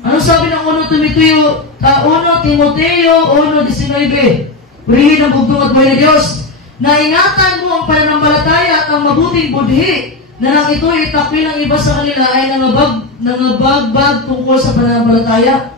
Anong sabi ng 1 Timoteo 1:19? Purihin ang bugtong at buhay ng Diyos. Na ingatan mo ang pananampalataya at ang mabuting budhi na nang ito'y itakwil ang iba sa kanila ay nangabagbag tungkol sa pananampalataya.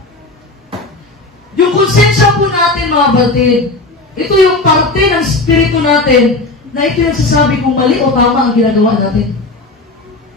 Yung konsensya po natin, mga kapatid, ito yung parte ng spirito natin na ito yung sasabi kung mali o tama ang ginagawa natin.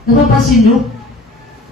Napapansin nyo?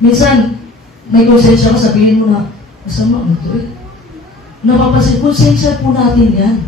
Minsan, may konsensya ka, sabihin mo na, masama mo ito eh. Napapansin, konsensya po natin yan.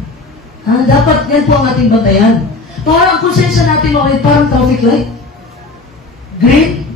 Ha? Dapat yan po ang ating bantayan. Parang ang konsensya natin, parang traffic light. Green,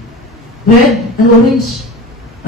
red, and orange.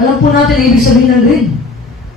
Alam po natin ang ibig sabihin ng green.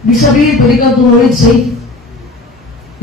Ibig sabihin, pwede kang tumawid safe.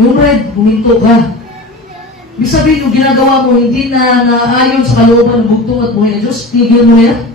Yung red, huminto ka. Ibig sabihin, yung ginagawa mo, hindi na naayon sa kalooban ng bugtong at buhay ng Diyos, tigil mo yan.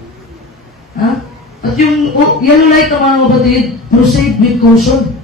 Ha? At yung yellow light ng mga kapatid, proceed with caution.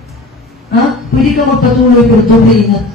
Ha? Pwede ka magpatuloy, pero doble ingat.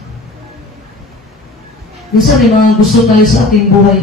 Minsan, may mga gusto tayo sa ating buhay.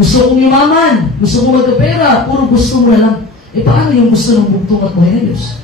Gusto kong yumaman, gusto kong magkapera, puro gusto mo na lang. E paano yung gusto ng bugtong at buhay ng Diyos?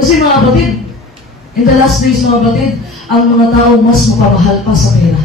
Kasi mga kapatid, in the last days, mga kapatid, ang mga tao mas mapamahal pa sa pera.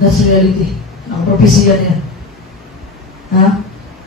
That's reality. Ang propesya niya. Ha?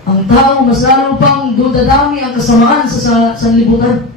ang tao mas lalo pang dudadami ang kasamaan sa sanlibutan.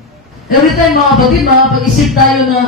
Every time mga kapatid, makapag-isip tayo na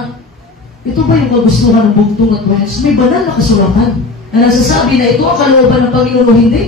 ito ba yung kagustuhan ng bugtong at buhay? May banal na kasulatan na nagsasabi na ito ang kalooban ng Panginoon o hindi.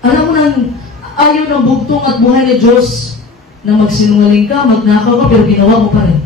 Alam mo nang ayaw ng bugtong at buhay ni Diyos na magsinungaling ka, magnakaw ka, pero ginawa mo pa rin.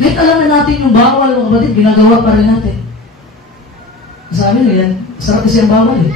Kahit alam na natin yung bawal, mga kapatid, ginagawa pa rin natin. Sabi nyo yan, sarap kasi ang bawal eh.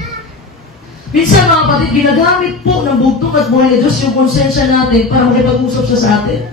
Minsan mga kapatid, ginagamit po ng bugtong at buhay ni Diyos yung konsensya natin para makipag-usap siya sa atin.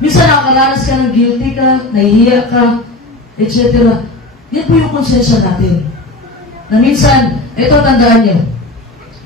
Minsan nakakaranas ka ng guilty ka, nahihiya ka, etc. Yan po yung konsensya natin. Na minsan, ito tandaan nyo,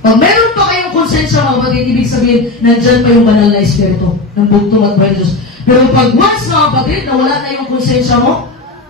pag meron pa kayong konsensya mga kapatid, ibig sabihin, nandyan pa yung banal na espiritu ng bugtong at buhay ni Diyos. Pero pag once mga kapatid, na wala na yung konsensya mo,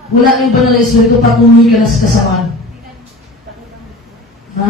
wala na yung banal na espiritu, patuloy ka na sa kasamaan. Ha?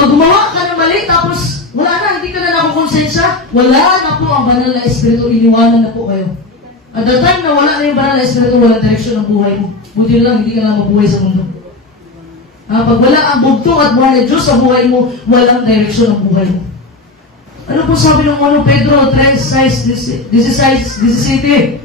Pag gumawa ka ng mali, tapos wala na, hindi ka na nakukonsensya, wala na po ang banal na espiritu, iniwanan na po kayo. At the time na wala na yung banal na espiritu, walang direksyon ng buhay mo. Buti lang, hindi ka na mabuhay sa mundo. Pag wala ang bugtong at buhay ni Diyos sa buhay mo, walang direksyon ng buhay mo. Ano po sabi ng Pedro 3:16, 17?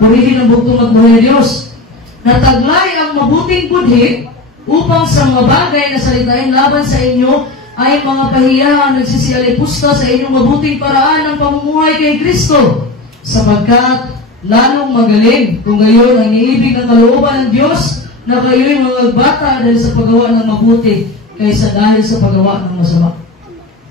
Purihin ang bugtong at buhay ni Diyos. Nataglay ang mabuting budhi upang sa mga bagay na salitain laban sa inyo ay mga pahiyahan nagsisiyalipusta sa inyong mabuting paraan ng pamumuhay kay Kristo, sapagkat lalong magaling kung gayon ang iniibig ng kalooban ng Diyos na kayo'y mga bata dahil sa paggawa ng mabuti kaysa dahil sa paggawa ng masama.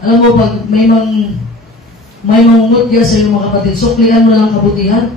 Alam mo, pag may mangungutya sa iyong mga kapatid, suklian mo lang ang kabutihan.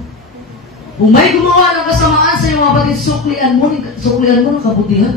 Kung may gumawa ng kasamaan sa iyong mga kapatid, suklian mo ng kabutihan.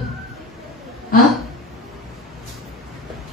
Ha?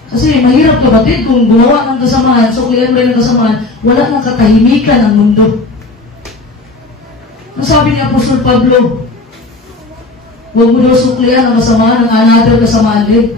Kasi mahirap kapatid, kung gumawa ng kasamaan, suklian mo ng kasamaan, wala nang katahimikan ang mundo. Ang sabi ni Apostol Pablo, huwag mo daw suklian ang kasamaan ng another kasamaan din.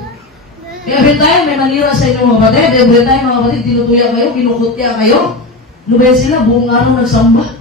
Every time may manira sa inyo mga kapatid, every time mga kapatid, tinutuya kayo, kinukutya kayo, nubayan sila, buong araw nagsamba.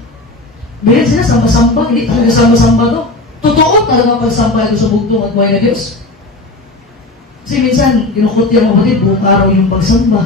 Bayan sila, samba-samba, hindi talaga samba-samba to. Totoo talaga pagsamba ito sa bugtong at buhay na Diyos. Kasi minsan, kinukutya mga kapatid, buong araw yung pagsamba.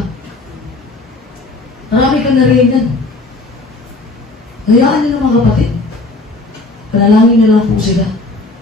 Marami kang narinig yan. Hayaan nyo mga kapatid. Panalangin nyo lang po sila.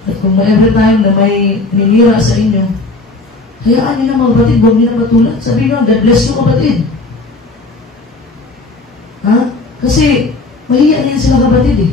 At kung every time na may ninira sa inyo, hayaan nyo na mga kapatid, huwag nyo na matulan. Sabi nyo, God bless you kapatid. Ha? Kasi, mahiya yan sila kapatid eh.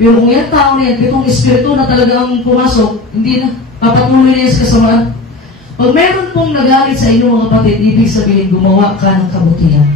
Pero kung yan tao na yan, itong espiritu na talagang pumasok, hindi na, papatuloy na yan sa kasamaan. Pag meron pong nagalit sa inyo mga kapatid, ibig sabihin, gumawa ka ng kabutihan.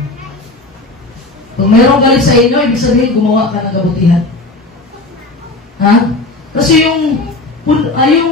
Pag meron galit sa inyo, ibig sabihin, gumawa ka ng kabutihan. Ha? Kasi yung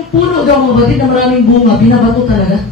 puno daw mga kapatid na maraming bunga, binabato talaga.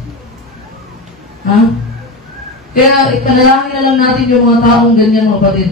Ha? Kaya ipanalangin na lang natin yung mga taong ganyan mga kapatid.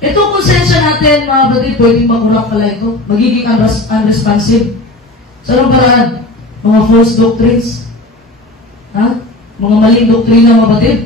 Ito konsensya natin mga kapatid, pwedeng makurap pala ito. Magiging unresponsive. Sa anong paraan? Mga false doctrines. Ha? Mga maling doktrina mga kapatid.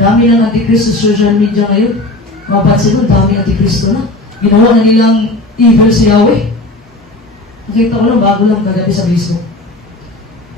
Dami ng antikristo sa social media ngayon. Mapansin mo, dami antikristo na. Ginawa na nilang evil si Yahweh. Nakita ko lang, bago lang kagabi sa Facebook.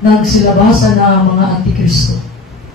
Nagsilabasa na mga antikristo.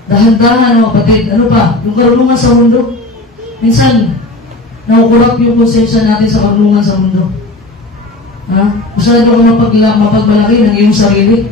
Dahan-dahan mga kapatid. Ano pa? Yung karunungan sa mundo. Minsan, nakukurap yung konsensya natin sa karunungan sa mundo. Ha? Masyado ko mapagmalaki ng iyong sarili.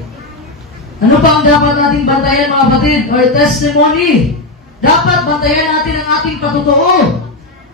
Ano pa ang dapat nating bantayan mga kapatid? Our testimony. Dapat bantayan natin ang ating patotoo.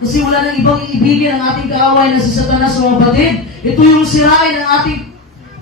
Kasi wala nang ibang iibigin ang ating kaaway na si Satanas mga kapatid. Ito yung sirain ng ating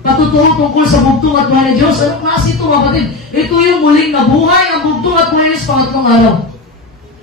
patotoo tungkol sa bugtong at buhay ng Diyos. Anong klase ito mga kapatid? Ito yung muling nabuhay ang bugtong at buhay ng Diyos pangatlong araw.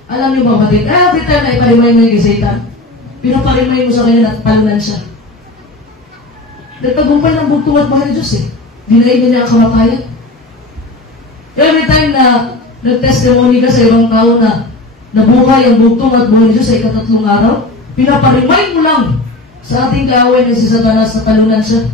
Alam niyo mga kapatid, every time na iparimay mo yung kay Satan, pinaparimay mo sa kanya at palunan siya. Nagtagumpay ng bugtong at buhay ng Diyos eh. Dinaig niya ang kamatayan. Every time na nag-testimony ka sa ibang tao na nabuhay ang bugtong at buhay ng Diyos sa ikatatlong araw, pinaparimay mo lang sa ating kaaway na si Satanas na talunan siya.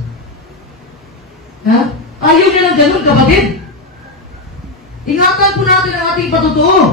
Ha? Ayaw niya ng ganun, kapatid. Ingatan po natin ang ating patotoo.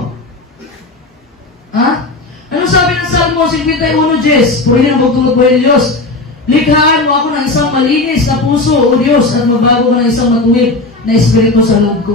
Ha? Anong sabi ng Salmo 51:10? Purihin ang bugtong at buhay ng Diyos. Likhaan mo ako ng isang malinis na puso, O Diyos, at magbago ka ng isang matuwid na espiritu sa loob ko.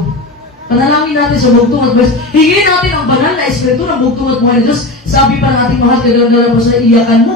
Panalangin natin sa bugtong at buhay. Hingin natin ang banal na espiritu ng bugtong at buhay ng Diyos. Sabi pa ng ating mahal, kagalang po sa iyakan mo.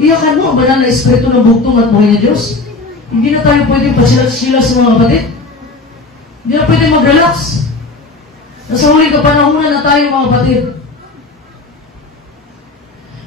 Iyakan mo ang banal na espiritu ng bugtong at buhay ng Diyos. Hindi na tayo pwedeng pasilas-silas sa mga kapatid. Hindi na pwedeng mag-relax. Nasa huling kapanahunan na tayo mga kapatid.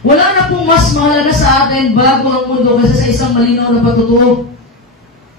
Wala na pong mas mahalaga sa atin bago ang mundo kasi sa isang malinaw na patutuo.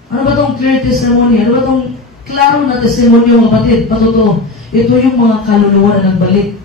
Ano ba itong clear testimony? Ano ba itong klaro na testimony mga kapatid? Patutuo. Ito yung mga kaluluwa na nagbalik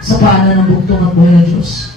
sa paanan ng bugtong at buhay ng Diyos.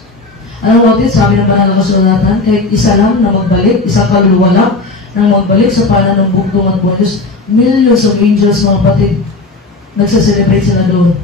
Ano mo din, sabi ng banal na kasulatan, kahit isa lang na magbalik, isang kaluluwa lang na magbalik sa paanan ng bugtong at buhay ng Diyos, millions of angels mga kapatid, nagsaselebrate sila doon.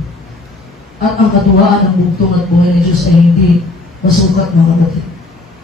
At ang katuwaan ng bugtong at buhay ng Diyos ay hindi masukat mga kapatid.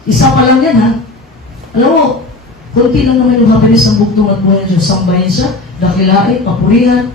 Isa pa lang yan ha. Alam mo, kunti lang naman yung happiness ng bugtong at buhay ng Diyos. Sambahin siya, dakilain, papurihan,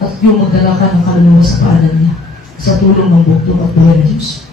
at yung magdala ka ng kaluluwa sa paanan niya sa tulong ng bugtong at buhay ng Diyos.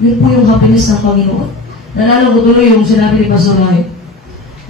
Yun po yung happiness ng Panginoon. Nalala ko tuloy yung sinabi ni Pastor Rai,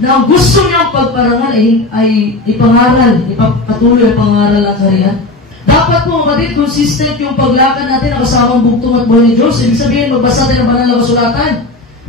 na ang gusto niyang pagparangal ay ipangaral, ipatuloy ang pangaral ng kariyan. Dapat po kapatid, consistent yung paglakad natin na kasamang bugtong at buhay ng Diyos. Ibig sabihin, magbasa tayo ng banal na kasulatan.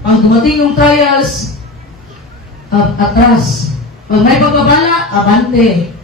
Pag dumating yung trials, atras. Pag may pagbabala, abante.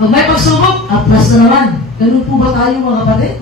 Pag may pagsubok, atras na naman. Ganun po ba tayo mga kapatid?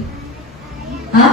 Ha?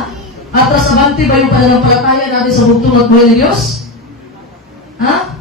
Atras abante ba yung pananampalataya natin sa bugtong at buhay ng Diyos? Ha?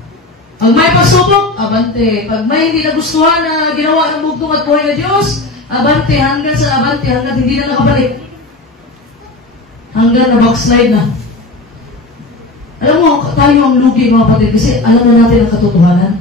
Pag may pagsubok, abante. Pag may hindi nagustuhan na ginawa ng bugtong at buhay ng Diyos, abante, hanggang hindi na nakabalik. Hanggang na backslide na. Alam mo, tayo ang lugi mga kapatid kasi alam na natin ang katotohanan.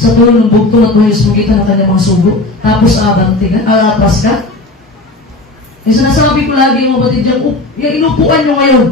Sa tulong ng bugtong at buhay sumigitan ng kanyang mga sugo, tapos abante ka, atras ka. Yung sinasabi ko lagi mga kapatid dyan, yung inupuan nyo ngayon,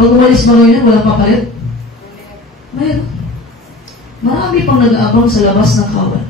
pag umalis ba ngayon, walang papalit? Mayroon. Marami pang nag-aabang sa labas ng kawan.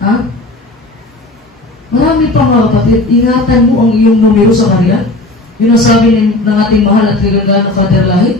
Ha? Marami pang mga kapatid, ingatan mo ang iyong numero sa karyan. Yun ang sabi ng ating mahal at kagandaan ng Father Lahit.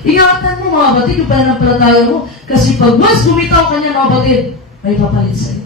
Ingatan mo mga kapatid, yung pananampalataya mo, kasi pag once bumitaw ka niya mga kapatid, may papalit sa'yo.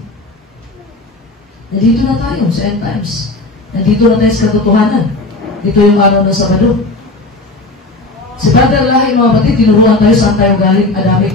Nandito na tayo sa end times. Nandito na tayo sa katotohanan. Ito yung araw ng Sabado. Si Father Lahit mga kapatid, tinuruan tayo saan tayo galing, adamik.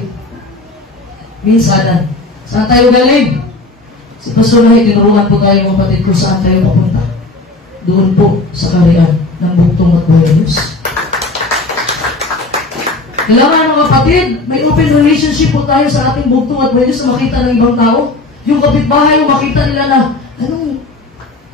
Minsanan. Saan tayo galing? Si Pastor Lahit, tinuruan po tayo mga kapatid kung saan tayo papunta. Doon po sa kariyan ng bugtong at buhay ng Diyos. Kailangan mga kapatid, may open relationship po tayo sa ating bugtong at buhay ng Diyos na makita ng ibang tao. Yung kapitbahay, makita nila na, anong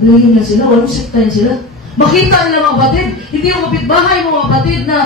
yun na sila, walang sektayan sila. Makita nila mga kapatid, hindi yung kapitbahay mga kapatid na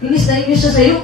inis siya sa iyo.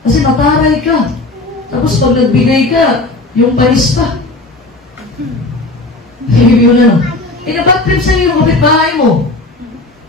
Kasi mataray ka. Tapos pag nagbigay ka, yung panis pa. Ibig yun na, no? Bad trip sa iyo yung kapitbahay mo.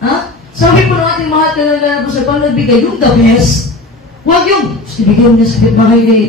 Ha? Sabi po ng ating mahal ka po sa pag nagbigay, yung the best. Huwag yung, ibigay mo niya sa kapitbahay kay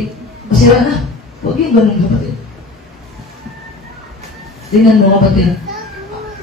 masira na. Huwag yung ganun kapatid. Tingnan mo kapatid.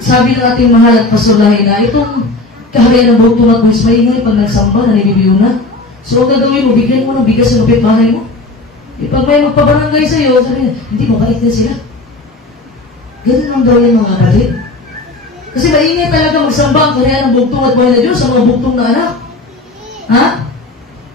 Sabi ng ating mahal at pasulahin na itong kaharian ng bugtong at buwis maingay pag nagsamba na nibibiyo na. So, ang gagawin mo, bigyan mo ng bigas sa kapitbahay mo. Pag may magpabarangay sa iyo, sabi niya, hindi mabait din sila. Ganun ang gawin mga kapatid. Kasi maingay talaga magsamba ang kaharian ng bugtong at buhay na Diyos sa mga bugtong na anak. Ha?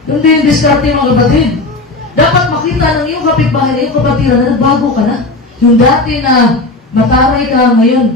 Yung din diskarte mga kapatid. Dapat makita ng iyong kapitbahay na iyong kapatiran na nagbago ka na. Yung dati na mataray ka ngayon,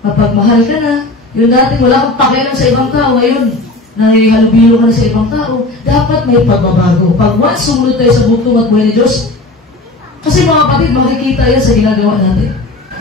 mapagmahal ka na. Yung dati wala kang pakialam sa ibang tao, ngayon nanghihalubilo ka na sa ibang tao. Dapat may pagbabago. Pag once sumunod tayo sa bugtong at buhay ni Diyos, kasi mga kapatid, makikita yan sa ginagawa natin.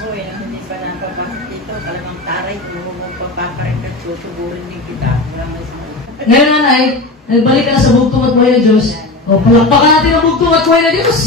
Oo, hindi pa napapasok dito. Talagang taray, lumubog pagpapakarin ka, susuburin din kita. Wala may sumunod. Ngayon nanay, nagbalik ka na sa bugtong at buhay ni Diyos. O, palakpakan natin ang bugtong at buhay ni Diyos.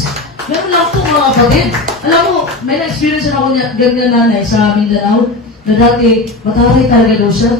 Ganun lang po mga kapatid. Alam mo, may na-experience na ako ganyan nanay sa Mindanao, na dati mataray talaga daw siya.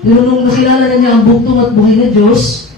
Pero nung nakilala na niya ang bugtong at buhay na Diyos,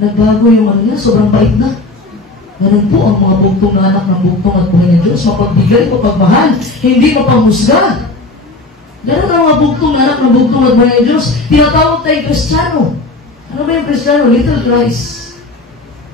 nagbago yung ano niya, sobrang bait na. Ganun po ang mga bugtong na anak ng bugtong at buhay na Diyos, mapagbigay, mapagmahal, hindi mapanghusga. Ganun ang mga bugtong na anak ng bugtong at buhay na Diyos, tinatawag tayong Kristiyano. Ano ba yung Kristiyano? Little Christ.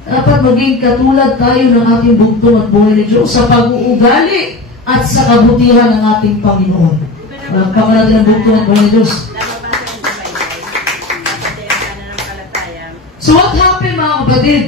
Dapat maging katulad tayo ng ating bugtong at buhay ni Diyos sa pag-uugali at sa kabutihan ng ating Panginoon. Walang kama natin ang bugtong at buhay ni Diyos. So what happened mga kapatid?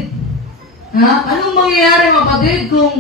Ha? Anong mangyayari mga kapatid kung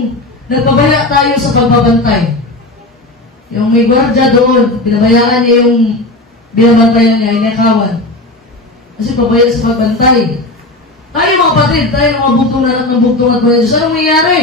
nagpabaya tayo sa pagbabantay? Yung may gwardiya doon, pinabayaan niya yung binabantayan niya, inakawan. Kasi pabaya sa pagbantay. Tayo mga kapatid, tayo mga bugtong na ng bugtong at buhay ni Diyos. Anong mangyayari?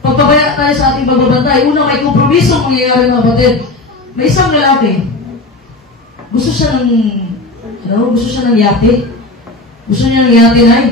Pagpabaya tayo sa ating pagbabantay, una may kompromiso mangyayari mga kapatid. May isang lalaki. Gusto siya ng yate. Gusto niya ng yate na eh.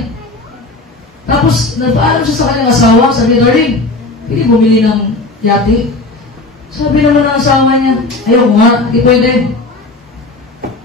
Tapos, nagpaalam siya sa kanyang asawa, sabi, darling, pwede bumili ng yate. Sabi naman ng asawa niya, ayaw nga, hindi pwede.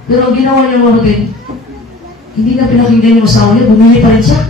Pero ang ginawa niya mga kapatid, hindi na pinakinggan yung asawa niya, bumili pa rin siya.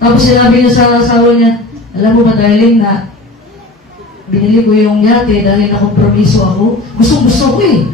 Tapos sinabi niya sa asawa niya, alam mo ba darling na binili ko yung yate dahil nakompromiso ako? Gusto ko eh.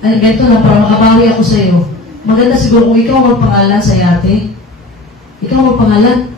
Ay, ganito lang, para makabawi ako sa iyo. Maganda siguro kung ikaw magpangalan sa yate. Ikaw magpangalan.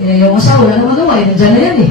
Eh, yung asawa, wala na magawa eh. Nandiyan na yan eh.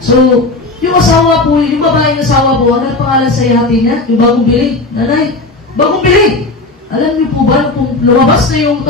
So, yung asawa po, yung babaeng asawa po, ano ang pangalan sa yate niya? Yung bagong bili. Nanay, bagong bili! Alam niyo po ba, kung lumabas na yung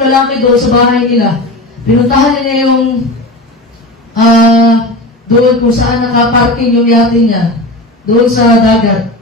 lalaki doon sa bahay nila, pinuntahan niya yung doon kung saan nakaparking yung yate niya, doon sa dagat.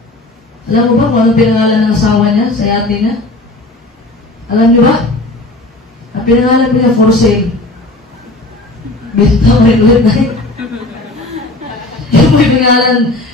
Alam mo ba kung anong pinangalan ng asawa niya sa yate niya? Alam niyo ba? Ang pinangalan niya, for sale. Bintang rin ulit na yun.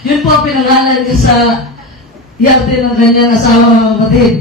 Yun po ang pinangalan niya sa yate ng kanyang asawa mga kapatid.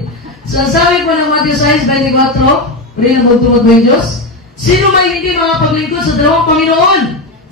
So, sabi po ng Matthew 6:24, rin ang magtungod ba yung Diyos? Sino may hindi makapaglingkod sa dalawang Panginoon?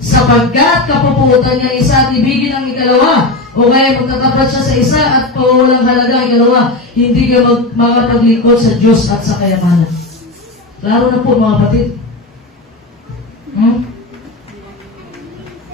Sapagkat kapuputan niya isa at ibigin ang ikalawa, o kaya magtatapat siya sa isa at pawalang halaga ang ikalawa, hindi ka makapaglingkod sa Diyos at sa kayamanan. Klaro na po mga kapatid.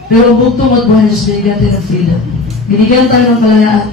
Pero ang bugtong at buhay Diyos, binigyan tayo ng freedom. Binigyan tayo ng kalayaan.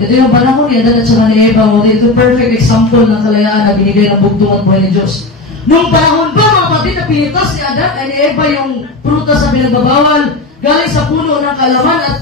Ito yung panahon ni Adan at saka ni Eva. Ito yung perfect example ng kalayaan na binigay ng bugtong at buhay ni Diyos. Noong panahon ba, mga kapatid, na pinitas ni Adan at ni Eva yung prutas na pinagbabawal galing sa puno ng kalaman at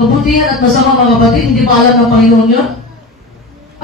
kabutihan at masama mga kapatid, hindi pa alam ng Panginoon yun?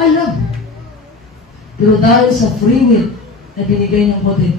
Alam. Pero dahil sa free will na binigay niyang kapatid,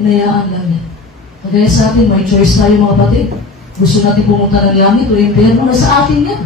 hinayaan lang niya. Kaya sa atin, may choice tayo mga kapatid. Gusto natin pumunta ng langit o impyerno, nasa atin yan.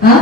Ha?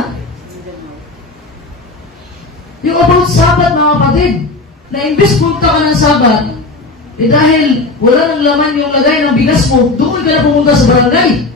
Yung about Sabat mga kapatid, na imbes punta ka ng Sabat, eh dahil wala nang laman yung lagay ng bigas mo, doon ka na pumunta sa barangay.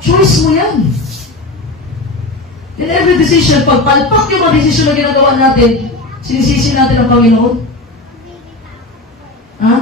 Choice mo yan. In every decision, pagpalpak yung mga decision na ginagawa natin, sinisisi natin ang Panginoon. Ha?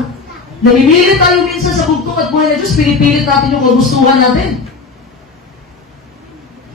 Namimili tayo minsan sa bugtong at buhay na Diyos, pinipilit natin yung kagustuhan natin.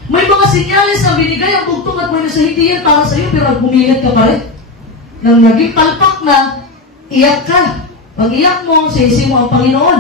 May mga sinyalis na binigay ang bugtong at buhay na sa hindi yan para sa iyo, pero pumilit ka pa rin. Nang naging palpak na, iyak ka. Pag iyak mo, sisi mo ang Panginoon.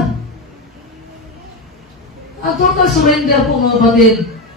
Ang total surrender po mga kapatid,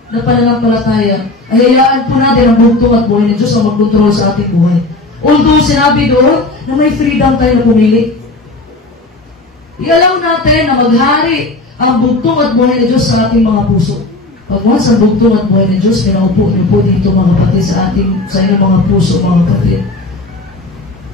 na pananampalataya, ay hayaan po natin ang bugtong at buhay ni Diyos na magkontrol sa ating buhay. Although sinabi doon na may freedom tayo na pumili. I-allow natin na maghari ang bugtong at buhay ni Diyos sa ating mga puso. Pag once ang bugtong at buhay ni Diyos, pinaupo niyo po dito mga kapatid sa inyong mga puso mga kapatid.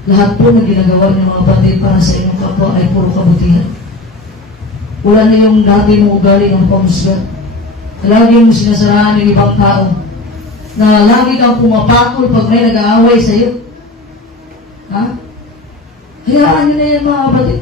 Lahat po na ginagawa niyo mga kapatid para sa inyong kapwa ay puro kabutihan. Wala na yung dati mong ugali ng pamusgan. Lagi mong sinasaraan yung ibang tao. Na lagi kang pumapakol pag may nag-aaway sa iyo. Ha? Hayaan niyo na yan mga kapatid.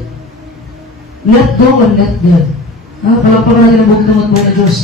Let go and let God. Ha? Palapakan natin ang bugtong at buhay ng Diyos.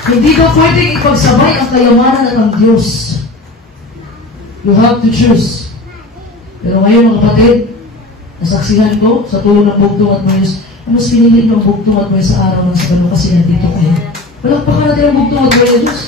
Hindi ka pwedeng ipagsabay ang kayamanan at ang Diyos. You have to choose. Pero ngayon mga kapatid, nasaksihan ko sa tulong ng bugtong at buhay ng Diyos, mas pinili ng bugtong at buhay sa araw ng Sabado kasi nandito kayo. Palapakan natin ang bugtong at buhay ng Diyos.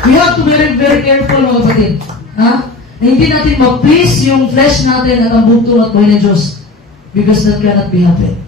We have to be very, very careful mga kapatid. Ha? Na hindi natin ma-please yung flesh natin at ang bugtong at buhay ng Diyos. Because that cannot be happen.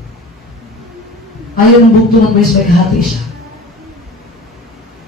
Ayaw ng bugtong at buhay sa may kahati siya.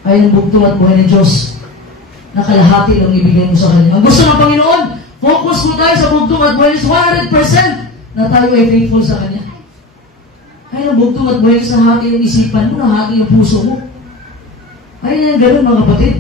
Ayaw ng bugtong at buhay ng Diyos na kalahati lang ibigay mo sa Kanya. Ang gusto ng Panginoon, focus mo tayo sa bugtong at buhay 100% na tayo ay faithful sa Kanya. Ay, ang bugtong at buhay sa hati ng isipan mo, nahati yung puso mo. Ay, yan ganun mga kapatid.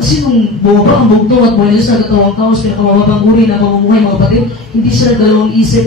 Kasi nung bumaba ang bugtong at buhay sa katawang kaos, pinakamababang uri na pamumuhay mga kapatid, hindi siya nagdalawang isip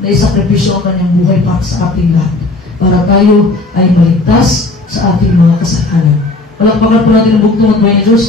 na isakripisyo ang kanyang buhay para sa ating lahat. Para tayo ay maligtas sa ating mga kasalanan. Palakpakan po natin ang bugtong at buhay ni Diyos.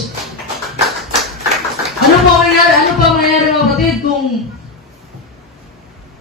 Ano pa mangyayari mga kapatid kung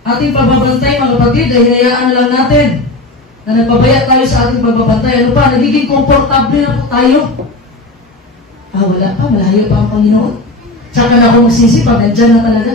ating pagbabantay mga kapatid ay hinayaan na lang natin na nagpabaya tayo sa ating pagbabantay? Ano pa? Nagiging komportable na po tayo. Wala pa, malayo pa ang Panginoon. Tsaka na ako magsisi pag nandyan na talaga.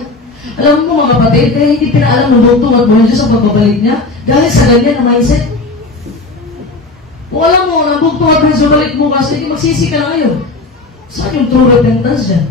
Alam mo mga kapatid, kaya hindi pinaalam ng bugtong at buhay Diyos ang pagbabalik niya dahil sa ganyan na mindset. Kung alam mo, na bugtong at buhay sa balik mo kasi magsisi ka na ngayon. Saan yung true repentance dyan?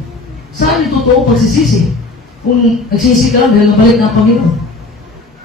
Saan yung totoo pagsisisi? Kung nagsisi ka lang dahil nabalik na ang Panginoon.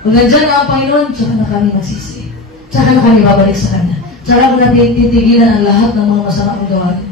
Kung nandyan na ang Panginoon, tsaka na kami magsisi. Tsaka na kami babalik sa Kanya. Tsaka ko natin titigilan ang lahat ng mga masama kong gawain.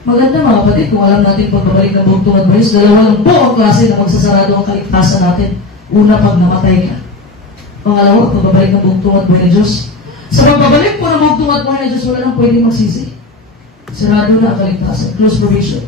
Maganda mga kapatid, kung alam natin pagbabalik ng bugtong at buhay, dalawa lang po ang klase na magsasarado ang kaligtasan natin. Una, pag namatay ka. Pangalawa, pagbabalik ng bugtong at buhay ng Diyos. Sa pagbabalik po ng bugtong at buhay ng Diyos, wala nang pwede magsisi. Sarado na ang kaligtasan. Close provision.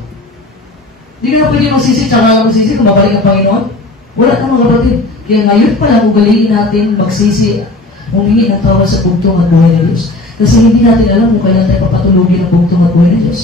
Hindi ka na pwede magsisi, tsaka lang magsisi kung babalik ang Panginoon. Wala na mga kapatid. Kaya ngayon pa lang ugaliin natin magsisi, humingi ng tawad sa bugtong at buhay ng Diyos. Kasi hindi natin alam kung kailan tayo papatulugin ang bugtong at buhay ng Diyos.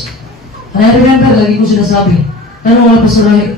I remember, lagi ko sinasabi, tanong wala pa sa lahi,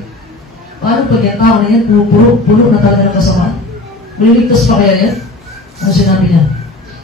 paano pag yung tao na yan, puno na talaga ng kasamaan? Maliligtas pa kaya yan? Ano sinabi niya?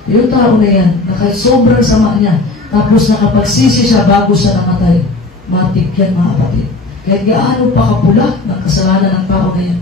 Yung tao na yan, na kahit sobrang sama niya, tapos nakapagsisi siya bago siya namatay, matik yan mga kapatid. Kahit gaano pa kapula ng kasalanan ng tao na yan,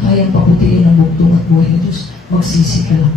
kayang paputiin ang bugtong at buhay ng Diyos. Magsisi ka lang.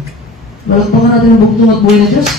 Malagpakan natin ang bugtong at buhay ng Diyos.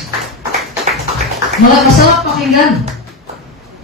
Mga masarap pakinggan.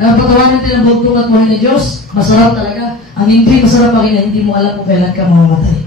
Patawan natin ang bugtong at buhay ng Diyos. Masarap talaga. Ang hindi masarap pakinggan, hindi mo alam kung kailan ka mamamatay.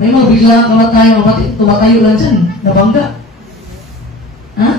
May mga bigla kamatayan, tumatayo lang dyan, nabangga. Ha?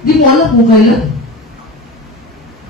Hindi mo alam kung kailan.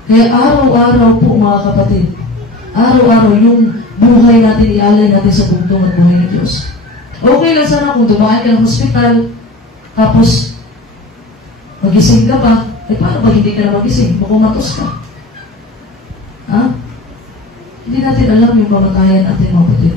Kaya araw-araw po mga kapatid, araw-araw yung buhay natin, ialay natin sa bugtong at buhay ng Diyos. Okay lang sana kung dumaan ka ng hospital, tapos magising ka pa, paano pag hindi ka na magising? Makumatos ka. Ha? Hindi natin alam yung kamatayan natin mga kapatid.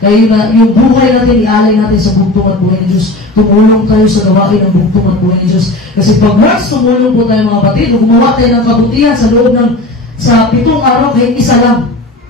Kaya yung buhay natin, ialay natin sa bugtong at buhay ng Diyos. Tumulong tayo sa gawain ng bugtong at buhay ng Diyos. Kasi pag once tumulong po tayo mga kapatid, gumawa tayo ng kabutihan sa loob ng sa 7 araw, kahit isa lang.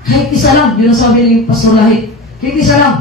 Kahit isa lang. Yun ang sabi ni Pastor Lahit. Kahit isa lang.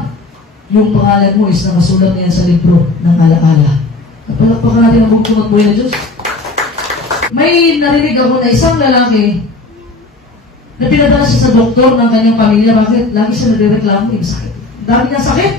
Yung pangalan mo is nakasulat niyan sa libro ng alaala. Napalakpakan natin ang bugtong at buhay ng Diyos. May narinig ako na isang lalaki na pinadala siya sa doktor ng kanyang pamilya. Bakit? Lagi siya nagrereklamo yung sakit. Dami na sakit.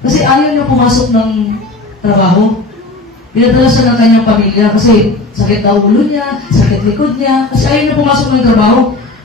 Kasi ayaw niya pumasok ng trabaho. Pinadala siya ng kanyang pamilya kasi sakit na ulo niya, sakit likod niya, kasi ayaw niya pumasok ng trabaho.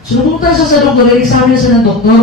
So, pumunta siya sa doktor, i-examine siya ng doktor.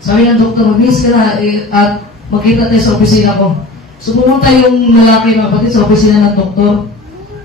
Sabi ng doktor, miss ka na, at magkita tayo sa opisina ko. So, pumunta yung lalaki mga kapatid sa opisina ng doktor.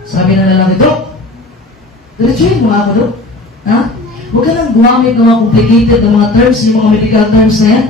Sabi ng lalaki, Dok, diretsuhin mo ako, Dok. Ha? Huwag ka nang gumamit ng mga complicated na mga terms, yung mga medical terms na yan.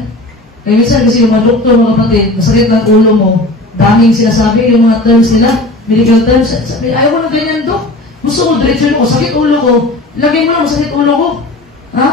Kaya minsan kasi yung mga doktor, mga kapatid, masakit ng ulo mo, daming sinasabi yung mga terms nila, medical terms. Sabi, ayaw ko na ganyan, Dok. Gusto ko, diretsuhin mo, sakit ulo ko. Lagay mo lang, masakit ulo ko. Ha?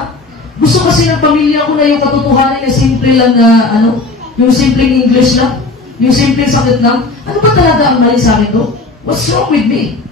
Gusto kasi ng pamilya ko na yung katotohanan na simple lang na, yung simpleng English lang, yung simpleng sakit lang. Ano ba talaga ang mali sa akin, Dok? What's wrong with me?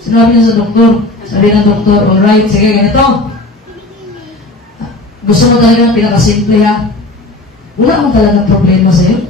Sinabi niya sa doktor. Sabi ng doktor, alright, sige, ganito. Gusto mo talaga pinakasimple ha? Wala mo talagang problema sa'yo.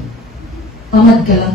Tamad ka lang.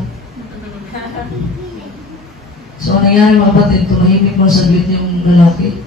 So, ang nangyari mga kapatid, tumahimik mo sa saglit yung lalaki.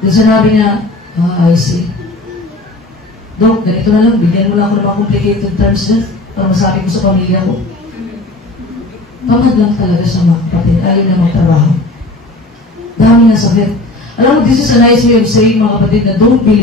Then sinabi niya, I see. Dok, ganito na lang, bigyan mo lang ako ng mga complicated terms dyan para masabi ko sa pamilya ko. Tamad lang talaga sa mga kapatid. Ayaw na magtrabaho. Dami na sakit. Alam mo, this is a nice way of saying mga kapatid na don't be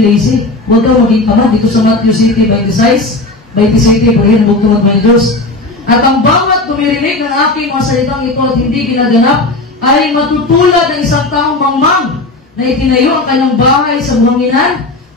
lazy. Huwag kang maging tamad. Dito sa Matthew City, 26, 27, pagkain ang bugtong at buhay ng Diyos. At ang bawat bawat tumirinig ng aking mga salitang ito at hindi ginaganap, ay matutulad ng isang taong mangmang na itinayo ang kanyang bahay sa buhanginan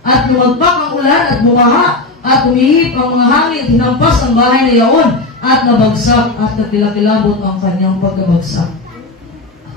at lumagpak ang ulan at bumaha at umihip ang mga hangin at hinampas ang bahay na yaon at nabagsak at natilakilabot ang kanyang pagkabagsak.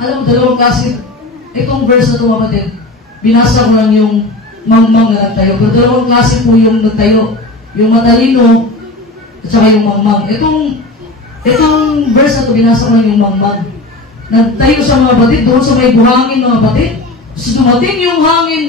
Alam mo, dalawang klase. Itong verse na ito, kapatid, binasa ko lang yung mangmang na nagtayo. Pero dalawang klase po yung nagtayo. Yung matalino at saka yung mangmang. Itong verse na ito, binasa ko lang yung mangmang. Nagtayo sa mga batid, doon sa may buhangin mga batid. So dumating yung hangin,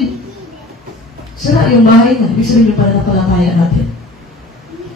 sira yung bahay na. Ibig sabihin yung pananampalataya natin.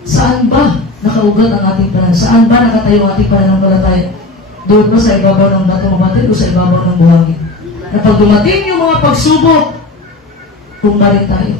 Saan ba nakaugat ang ating pananampalataya? Saan ba nakatayo ang ating pananampalataya? Doon ba sa ibabaw ng bato mga batid o sa ibabaw ng buhangin? Na pag dumating yung mga pagsubok, pumarin tayo.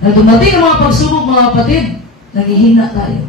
Na dumating yung mga pagsubok mga kapatid, naghihina tayo.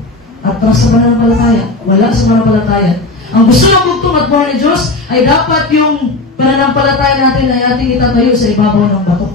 At para sa pananampalataya, wala sa pananampalataya. Ang gusto ng bugtong at buhay ni Diyos ay dapat yung pananampalataya natin ay ating itatayo sa ibabaw ng bato.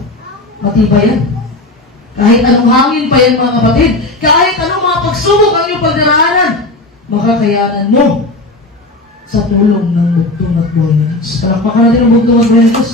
Matibay yan. Kahit anong hangin pa yan mga kapatid, kahit anong mga pagsubok ang iyong pagdaraanan, makakayanan mo sa tulong ng bugtong at buhay ni Diyos. Palakpakan natin ang bugtong at buhay ni Diyos.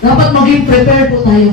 Dapat maging prepare po tayo.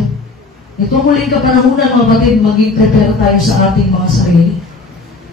Itong muling kapanahunan mga kapatid, maging prepare tayo sa ating mga sarili.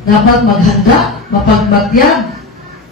Dapat maghanda, mapagbatyag,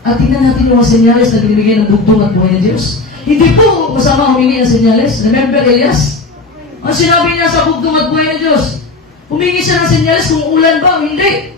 at tingnan natin yung mga senyales na binibigay ng bugtong at buhay ni Diyos. Hindi po masama humingi ng senyales. Remember Elias? Ang sinabi niya sa bugtong at buhay ni Diyos, humingi siya ng senyales kung ulan ba o hindi.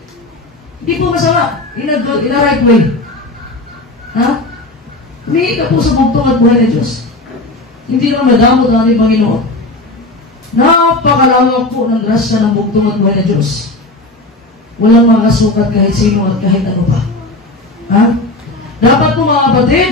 Hindi po masama. In a right way. Ha? Humingi ka po sa bugtong at buhay ni Diyos. Hindi lang madamot ang ating Panginoon. Napakalawak po ng grasya ng bugtong at buhay ni Diyos. Walang makasukat kahit sino at kahit ano pa. Ha? Dapat po mga kapatid,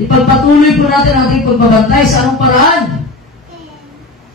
ipagpatuloy po natin ang ating pagbabantay sa anong paraan.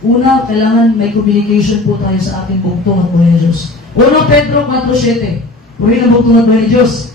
Una, kailangan may communication po tayo sa ating bugtong at buhay ni Diyos. 1 Pedro 4:7. Buhay ng bugtong at buhay ni Diyos.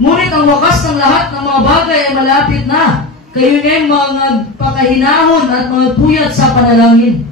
Ngunit ang wakas ng lahat ng mga bagay ay malapit na. Kayo ngayong mga pakahinahon at mga puyat sa panalangin.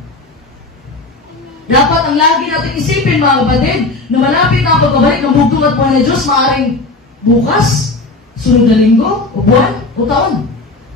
Dapat ang lagi natin isipin mga kapatid na malapit na ang pagbabalik ng bugtong at buhay ni Diyos, maaaring bukas, sunod na linggo, o buwan, o taon.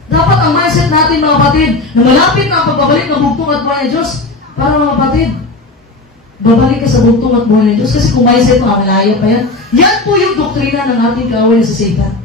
Dapat ang mindset natin mga kapatid na malapit na ang pagbabalik ng bugtong at buhay ni Diyos para mga kapatid, babalik ka sa bugtong at buhay ni Diyos kasi kung mindset mo, malayo pa yan. Yan po yung doktrina ng ating kaaway sa Satan.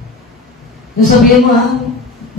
Yung sabihin mo,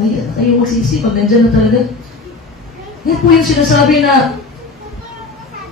may kayo magsisi pag nandyan na talaga. Yan po yung sinasabi na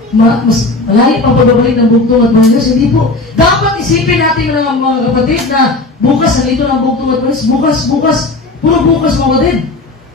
mas malayo pa pagbabalik ng bugtong at buhay ni Diyos. Hindi po. Dapat isipin natin mga kapatid na bukas nandito ng bugtong at buhay ni Diyos. Bukas. Puro bukas mga kapatid.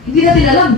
Hindi natin alam.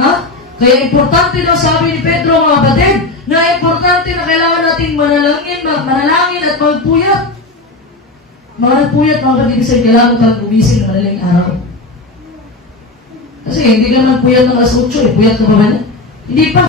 Ha? Kaya importante daw sabi ni Pedro mga kapatid na importante na kailangan natin manalangin at magpuyat. Magpuyat mga kapatid kasi kailangan ka gumising ng madaling araw. Kasi hindi ka naman puyat ng alas 8 puyat ka pa ba na? Hindi pa.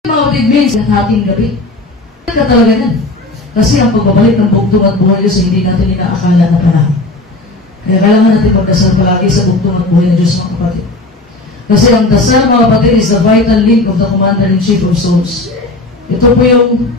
Mga kapatid means ang ating gabi. Hindi ka talaga yan. Kasi ang pagbabalik ng bugtong at buhay Diyos hindi natin inaakala na panahon. Kaya kailangan natin pagdasal palagi sa bugtong at buhay ng Diyos mga kapatid. Kasi ang dasal mga kapatid is the vital link of the Commander-in-Chief of Souls. Ito po yung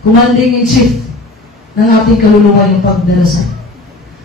commanding-in-chief ng ating kaluluwa yung pagdarasal.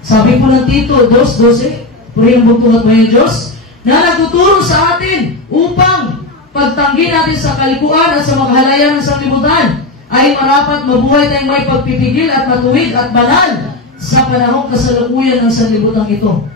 Sabi po ng Tito 2:12, puri ng bugtong at buhay ng Diyos, na nagtuturo sa atin upang pagtanggi natin sa kalikuan at sa mga halayan ng sanglibutan ay marapat mabuhay tayong may pagpipigil at matuwid at banal sa panahong kasalukuyan ng sanglibutan ito.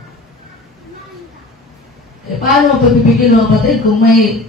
Paano ang pagpipigil mga kapatid kung may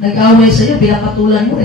nag-away sa iyo, pinapatulan mo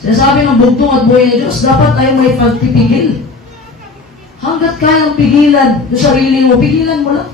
Sinasabi ng bugtong at buhay ng Diyos, dapat tayo may pagpipigil. Hanggat kayang pigilan yung sarili mo, pigilan mo lang.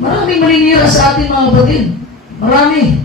Maraming maninira sa atin mga kapatid. Marami.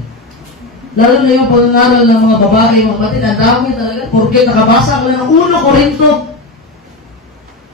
Lalo na yung pag-aaral ng mga babae, mga kapatid, ang dami talaga. Porque nakabasa ka lang ng 1 Korinto.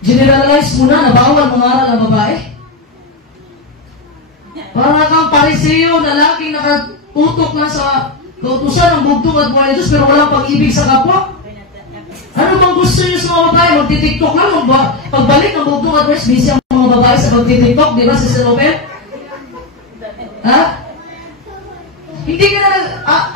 Generalize mo na bawal mangaral ang babae. Para kang pariseo na laging nakatutok na sa kautusan ng bugtong at buhay ng Diyos pero walang pag-ibig sa kapwa. Ano bang gusto niyo sa mga babae? Magtitiktok lang. Pagbalik ng bugtong at buhay, busy ang mga babae sa pagtitiktok. Di ba, Sister Robert? Ha? Hindi ka na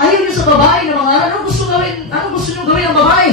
ayaw niyo sa babae na mga ano gusto niyo gawin ang babae?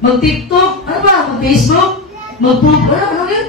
Mag-TikTok, ano ba? Mag-Facebook? Mag-Pupo? Ano yun?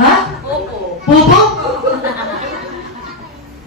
Ha? Pupo?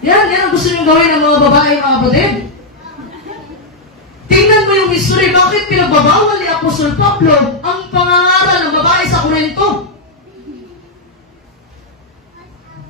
Yan ang gusto niyong gawin ng mga babae, mga kapatid. Tingnan mo yung history, bakit pinagbabawal ni Apostol Pablo ang pangangaral ng babae sa Korinto?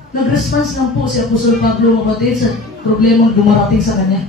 Nag-response lang po si Apostol Pablo, mga kapatid, sa problemang dumarating sa kanya.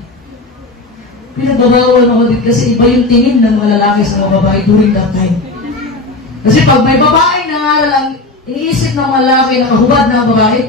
Pinagbabawal, mga kapatid, kasi iba yung tingin ng mga lalaki sa mga babae during that time. Kasi pag may babae nangaral, ang iniisip ng mga lalaki na kahubad ng babae,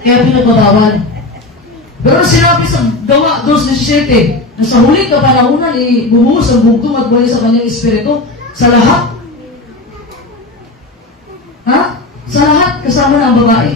kaya pinagbabawal. Pero sinabi sa Gawa 2:17, na sa huling kapanahunan, bumuhos ang bugtong at buhay sa kanyang espiritu sa lahat. Ha? Sa lahat, kasama na ang babae.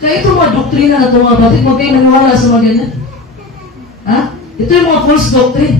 Kaya itong mga doktrina na ito, mga kapatid, huwag kayo naniwala sa mga ganyan. Ha? Ito yung mga false doctrine.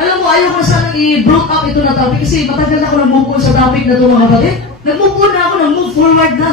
Alam mo, ayaw ko sanang i-broke up ito na topic kasi matagal na ako nag-move on sa topic na ito, mga kapatid. Nag-move on na ako, nag-move forward na.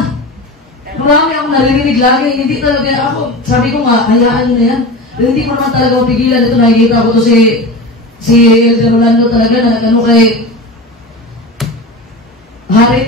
Marami akong naririnig lagi, hindi talaga ako, sabi ko nga, hayaan nyo na yan. Hindi ko naman talaga mapigilan. Ito nakikita ko to si Elder Rolando talaga na nag-ano kay Hari.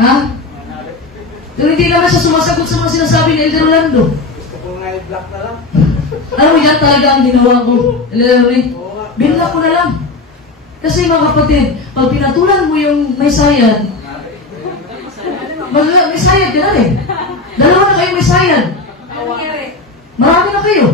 Ha? Pero hindi naman siya sumasagot sa mga sinasabi ni Elder Rolando. Gusto ko nga i-block na lang. Ano yan talaga ang ginawa ko? Binlock ko na lang. Kasi mga kapatid, pag pinatulan mo yung may sayad, may sayad ka na rin. Dalawa na kayo may sayad. Marami na kayo.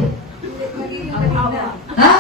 Ha?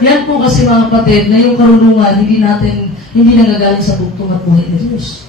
Yan po kasi mga kapatid, na yung karunungan, hindi nagagaling sa bugtong at buhay ni Diyos.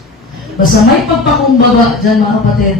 Basta may pagpakumbaba dyan mga kapatid,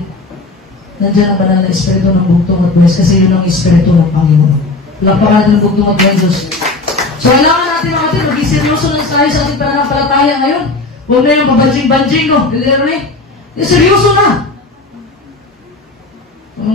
nandiyan ang banal na espiritu ng bugtong at buhay kasi yun ang espiritu ng Panginoon. Lampakan natin ang bugtong at buhay ni Diyos. So kailangan natin mga kapatid, maging seryoso na tayo sa ating pananampalataya ngayon. Huwag na yung pabanjing-banjing, no? Seryoso na.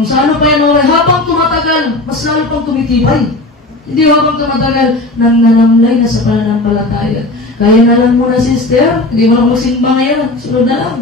Sa ano pa yan, habang tumatagal, mas lalo pang tumitibay. Hindi habang tumatagal, nang nanamlay na sa pananampalataya. Kaya na lang muna, sister, hindi mo na magsimba ngayon, sunod na lang.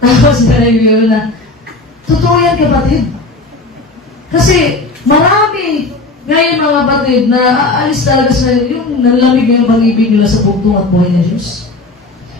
Tapos na-review na. Totoo yan, kapatid. Kasi marami ngayon mga kapatid na aalis talaga sa yung nalamig na yung pag-ibig nila sa bugtong at buhay ng Diyos.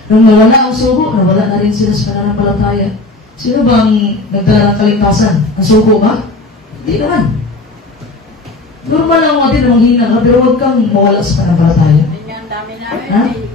Nung nawala ang sugo, nawala na rin sila sa pananampalataya. Sino ba ang nagdala ng kaligtasan? Ang sugo ba? Hindi naman. Normal lang natin na manghina ka, pero huwag kang mawala sa pananampalataya. Ang dami namin,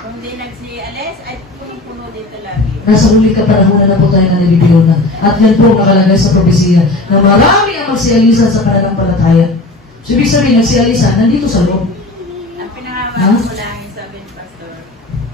kung di nagsi-alis, ay puno dito lagi. Nasa huli ka panahon na po tayo na nabibiyunan. At yan po nakalagay sa propesiya na marami ang magsialisan sa pananampalataya. So, ibig sabihin, nagsialisan, nandito sa loob. Ang pinahawak ko lang yung sabi ni Pastor,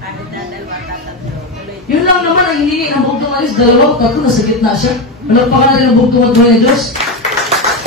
kahit na dalawa, tatatlo. Yun lang naman ang hiningi ng bugtong alis, dalawa, tatlo, nasa gitna siya. Malagpakan natin ang bugtong at buhay ng Diyos.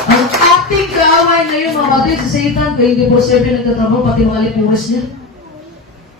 Ang ating kaaway ngayon, mga kapatid, si Satan, 24/7 nagtatrabaho, pati mga lipuris niya.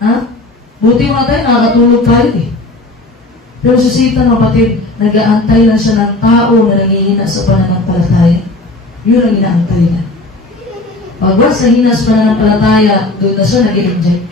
Ha? Buti mga tayo, nakakatulog tayo eh. Pero si Satan, mga kapatid, nag-aantay lang siya ng tao na nangihina sa pananampalataya. Yun ang inaantay niya. Pag once nangihina sa pananampalataya, doon na siya nag-inject.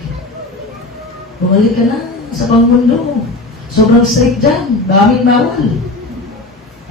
Bumalik ka na sa pangmundo. Sobrang strict dyan. Daming bawal.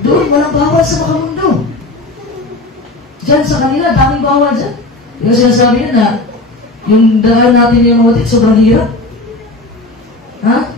Doon, walang bawal sa makamundo. Diyan sa kanila, daming bawal dyan. Yung sinasabi niya na, yung daan natin yung mga sobrang hirap. Ha?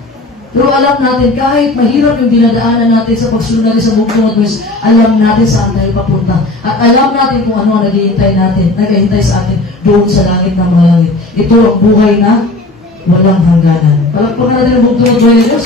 Pero alam natin, kahit mahirap yung dinadaanan natin sa pagsunod natin sa bugtong at buwis, alam natin saan tayo papunta. At alam natin kung ano ang naghihintay natin, naghihintay sa atin doon sa langit ng mga langit. Ito ang buhay na walang hangganan. Palagpakan natin ang bugtong at buhay ng Diyos.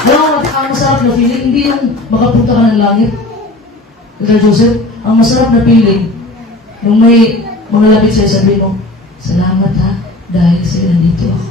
Alam natin, ang masarap na feeling, hindi yung makapunta ka ng langit. Ika Joseph, ang masarap na feeling, nung may mga lapit sa'yo, sabi mo, salamat ha, dahil sa'yo nandito ako.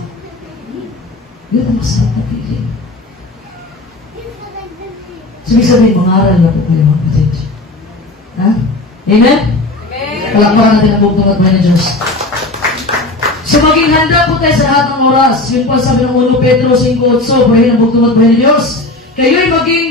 Yun ang masarap na feeling. Sabi sabihin, mangaral na po kayo mga kapatid. Ha? Amen? Palakpakan natin ang bugtong at buhay ng Diyos. So maging handa po tayo sa lahat ng oras. Yun po sabi ng 1 Pedro 5:8, purahin ang bugtong at buhay ng Diyos. Kayo'y maging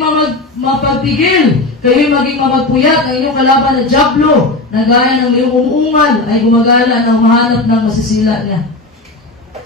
mapagpigil. Kayo'y maging mapagpuyat. Ang inyong kalaban na Diablo, na gaya ng iyong umuungan, ay gumagala ng mahanap ng masisila niya.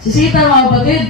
Si Satan, mga kapatid,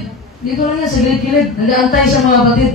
dito lang yan, sa gilid-gilid. Nag-aantay siya, mga kapatid.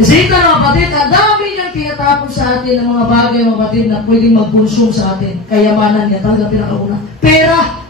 Si Satan, mga kapatid, ang dami niyang tinatapon sa atin ng mga bagay, mga kapatid, na pwedeng mag-consume sa atin. Kayamanan niya, talaga pinakauna. Pera,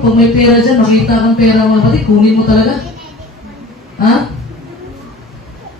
pag may pera dyan, makita kang pera mga kapatid, kunin mo talaga. Ha?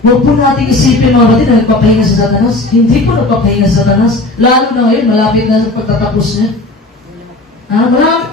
Huwag po natin isipin mga kapatid na nagpapahinga sa Satanas. Hindi po nagpapahinga sa Satanas. Lalo na ngayon, malapit na sa pagtatapos niya. Ha?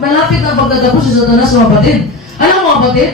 Malapit na pagtatapos sa Satanas mga kapatid. Alam mo mga kapatid,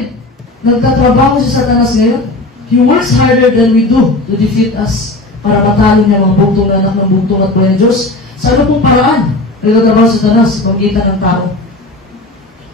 nagtatrabaho si Satanas ngayon. He works harder than we do to defeat us para matalo niya mga buktong na anak ng buktong at buhay ng Diyos. Sa ano pong paraan? Nagtatrabaho si Satanas sa pamagitan ng tao.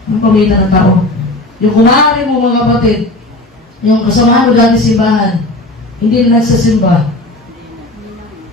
Ang pamagitan ng tao. Yung kumari mo mga kapatid, yung kasamahan mo dati simbahan, hindi na nagsasimba.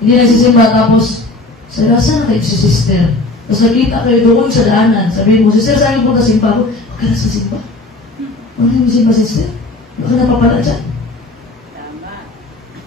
Hindi nagsasimba, tapos, saan na kayo si sister? Tapos nakita kayo doon sa daanan. Sabihin mo, sister, saan yung punta simba ko? Huwag ka na sa simba. Huwag ka na simba, sister. Huwag ka na papala dyan. Tama.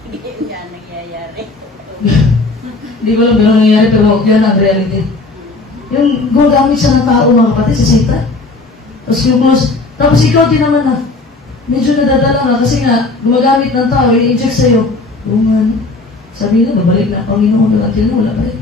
Hindi yan nangyayari. Hindi ko lang gano'n nangyayari, pero yan ang reality. Yung gumagamit siya ng tao mga kapatid, si Satan. Tapos ikaw din naman na, medyo nadadala nga kasi nga, gumagamit ng tao, i-inject sa'yo. Sabi na, babalik na ang Panginoon na lang din, wala pa rin.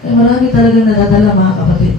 Kaya marami talagang nadadala mga kapatid.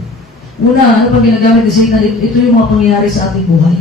Una, ano pang ginagamit ni Satan? Ito yung mga pangyayari sa ating buhay.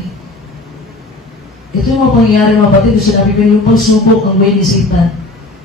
Ito yung mga pangyayari mga kapatid, yung sinabi ko yung pagsubok ang way ni Satan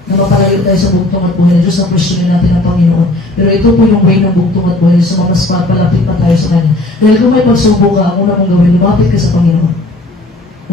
na mapalayo tayo sa buktong at buhay ng Diyos ang pwestunin natin ng Panginoon. Pero ito po yung way ng buktong at buhay ng Diyos na mas papalapit pa tayo sa Kanya. Dahil kung may pagsubok ka, ang una mong gawin, lumapit ka sa Panginoon.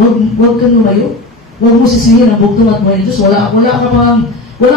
Huwag kang lumayo. Huwag mo sisihin ang buktong at buhay ng Diyos. Wala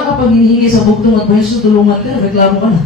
ka pang hinihingi sa buktong at buhay ng Diyos, tulungan ka, reklamo ka na.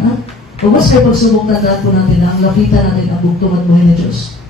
Ha? Kung mas may pagsubok, tandaan po natin na ang lapitan natin ang buktong at buhay ng Diyos.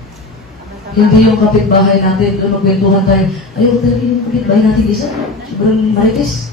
Hindi yung kapitbahay natin, doon magbentuhan tayo. Ayaw tayo yung kapitbahay natin isa. Sobrang marites.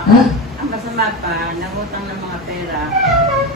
Ha? Ang masama pa, nangutang ng mga pera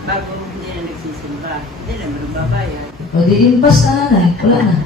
bago hindi na nagsisimba. Hindi naman babayad. O di impas na nanay. Wala na.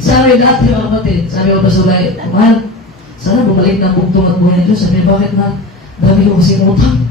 Sabi dati mga kapatid, sabi ko ba sulay, mahal, sana bumalik ng buktong at buhay ng Diyos. Sabi, bakit na dami ko kasi utang?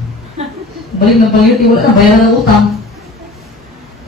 Balik ng Panginoon, wala na, bayaran ng utang.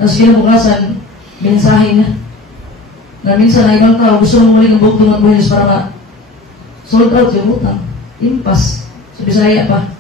Tapos kinabukasan, mensahe niya. Na minsan na ibang tao, gusto mong muli ng buktong at buhay ng Diyos para sold out yung utang. Impas. So, Bisaya pa.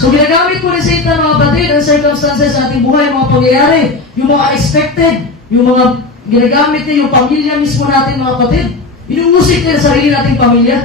So, ginagamit po ni Satan mga kapatid ang circumstances sa ating buhay, mga pangyayari, yung mga expected, yung mga ginagamit niya, yung pamilya mismo natin mga kapatid. Inuusik niya sa sarili nating pamilya.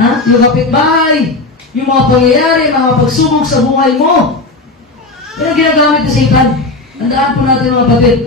Ha? Yung kapitbahay, yung mga pangyayari, mga pagsubok sa buhay mo. Yan ang ginagamit ni Satan. Tandaan po natin mga kapatid.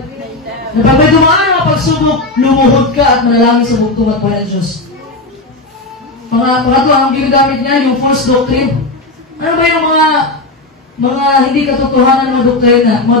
Na pag may dumaan ang pagsubok, lumuhod ka at manalangin sa buktong at buhay ng Diyos. Pangatlo, ang ginagamit niya, yung false doctrine. Ano ba yung mga hindi katotohanan ng mga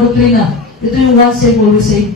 doktrina? Ito yung once saved, always saved.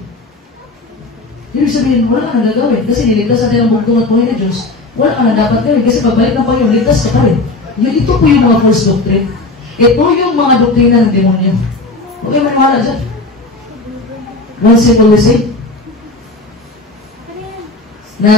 Ibig sabihin, wala ka na gagawin. Kasi niligtas natin ang buktong at buhay ng Diyos. Wala ka na dapat gawin. Kasi pagbalik ng Panginoon, ligtas ka pa rin. Ito po yung mga false doctrine. Ito yung mga doktrina ng demonyo. Huwag kayo maniwala dyan. Once and always saved. Na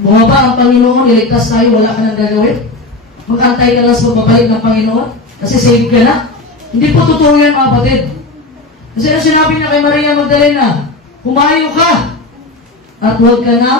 bumaba ang Panginoon, iligtas tayo, wala ka nang gagawin. Magkantay ka lang sa pagbabalik ng Panginoon. Kasi saved ka na. Hindi po totoo yan mga kapatid. Kasi ano sinabi niya kay Maria Magdalena? Humayo ka at huwag ka na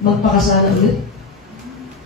magpakasala ulit.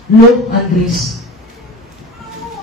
Look and grace.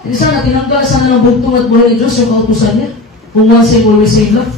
Hindi sana tinanggal sana ng buktong at buhay ng Diyos yung kautusan niya. Kung once and always saved lang.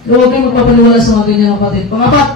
Kaya huwag kayo magpapaniwala sa mga ganyan kapatid. Pangapat,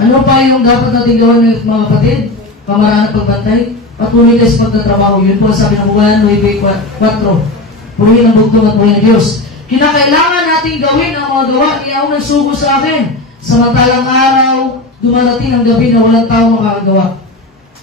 ano pa yung dapat natin gawin mga kapatid? Pamaraan at pagbantay. Patuloy tayo sa pagtatrabaho. Yun po ang sabi ng Juan 9:4. Puruhin ang bugtong at buhay ng Diyos. Kinakailangan natin gawin ang mga gawa ni Aun ng sugo sa akin. Samantalang araw, dumarating ang gabi na walang tao makakagawa.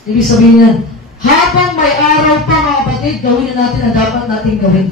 Ibig sabihin yan, habang may araw pa mga kapatid, gawin na natin ang dapat natin gawin.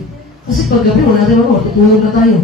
Kasi pag gabi, wala natin ako, tutulog na tayo.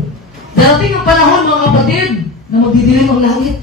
Darating ang panahon mga kapatid na magdidilim ang langit.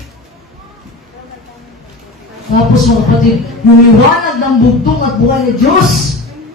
Tapos mga kapatid, yung liwanag ng bugtong at buhay ng Diyos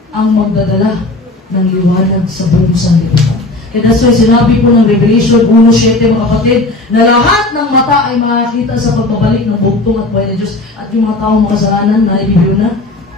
ang magdadala ng liwanag sa buong sanlibutan. Kaya that's why sinabi po ng Revelation 1:7 mga kapatid, na lahat ng mata ay makakita sa pagbabalik ng bugtong at buhay ng Diyos. At yung mga taong makasalanan na ibibiyo na,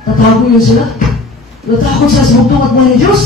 tatago yun sila. Natakot sila sa bugtong at buhay ng Diyos.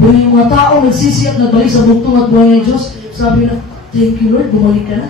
Pero yung mga taong nagsisiyap na balik sa bugtong at buhay ng Diyos, sabi na, thank you Lord, bumalik ka na.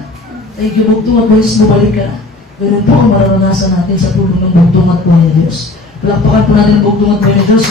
Thank you bugtong at buhay ng Diyos, bumalik ka na. Ganun po ang mararanasan natin sa tulong ng bugtong at buhay ng Diyos. Palakpakan po natin ang bugtong at buhay ng Diyos.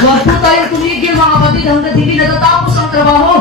Huwag po tayong tumigil mga kapatid hanggang hindi natatapos ang trabaho.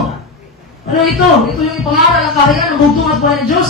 Ano ito? Ito yung pangaral ng kahayaan ng bugtong at buhay ng Diyos.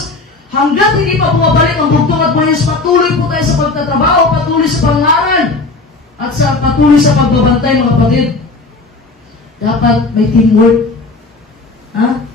Hanggang hindi pa bumabalik ang bugtong at buhay ng Diyos, patuloy po tayo sa pagtatrabaho, patuloy sa pangaral, at sa patuloy sa pagbabantay mga kapatid. Dapat may teamwork.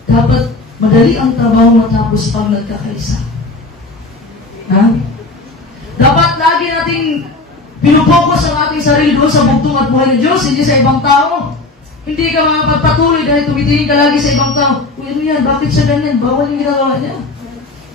Dapat madali ang trabaho matapos pag nagkakaisa. Dapat lagi nating pinupokus ang ating sarili doon sa bugtong at buhay ng Diyos, hindi sa ibang tao. Hindi ka makapagpatuloy dahil tumitingin ka lagi sa ibang tao. Uy, ano yan? Bakit siya ganyan? Bawal yung ginagawa niya.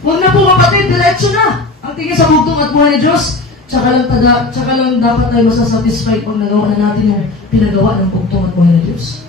Huwag na po kapatid, diretso na. Ang tingin sa bugtong at buhay ng Diyos, tsaka lang dapat tayo masasatisfy pag nagawa na natin yung pinagawa ng bugtong at buhay ng Diyos.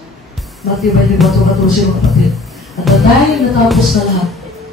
Matthew 24:14 mga kapatid. At dahil natapos na lahat,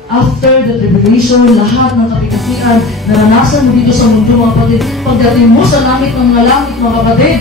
after the tribulation, lahat ng kapikatian, naranasan mo dito sa mundo mga kapatid, pagdating mo sa langit ng mga langit mga kapatid,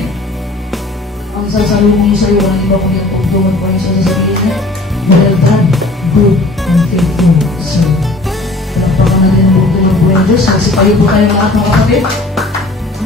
ang sasalubong mo sa iyo, ang iba kung yung pagtungan ko yung sasabihin niya, well done, good and faithful servant. Palakpakan natin ang bugtong ng buhay ng Diyos. Magsipayo po tayo lahat mga kapatid.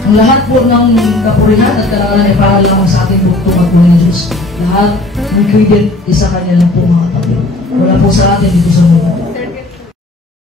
Ang lahat po ng kapurihan at karangalan ay para lamang sa ating bugtong at buhay ng Diyos. Lahat ng credit, isa kanya lang po mga kapatid. Wala po sa atin dito sa mundo.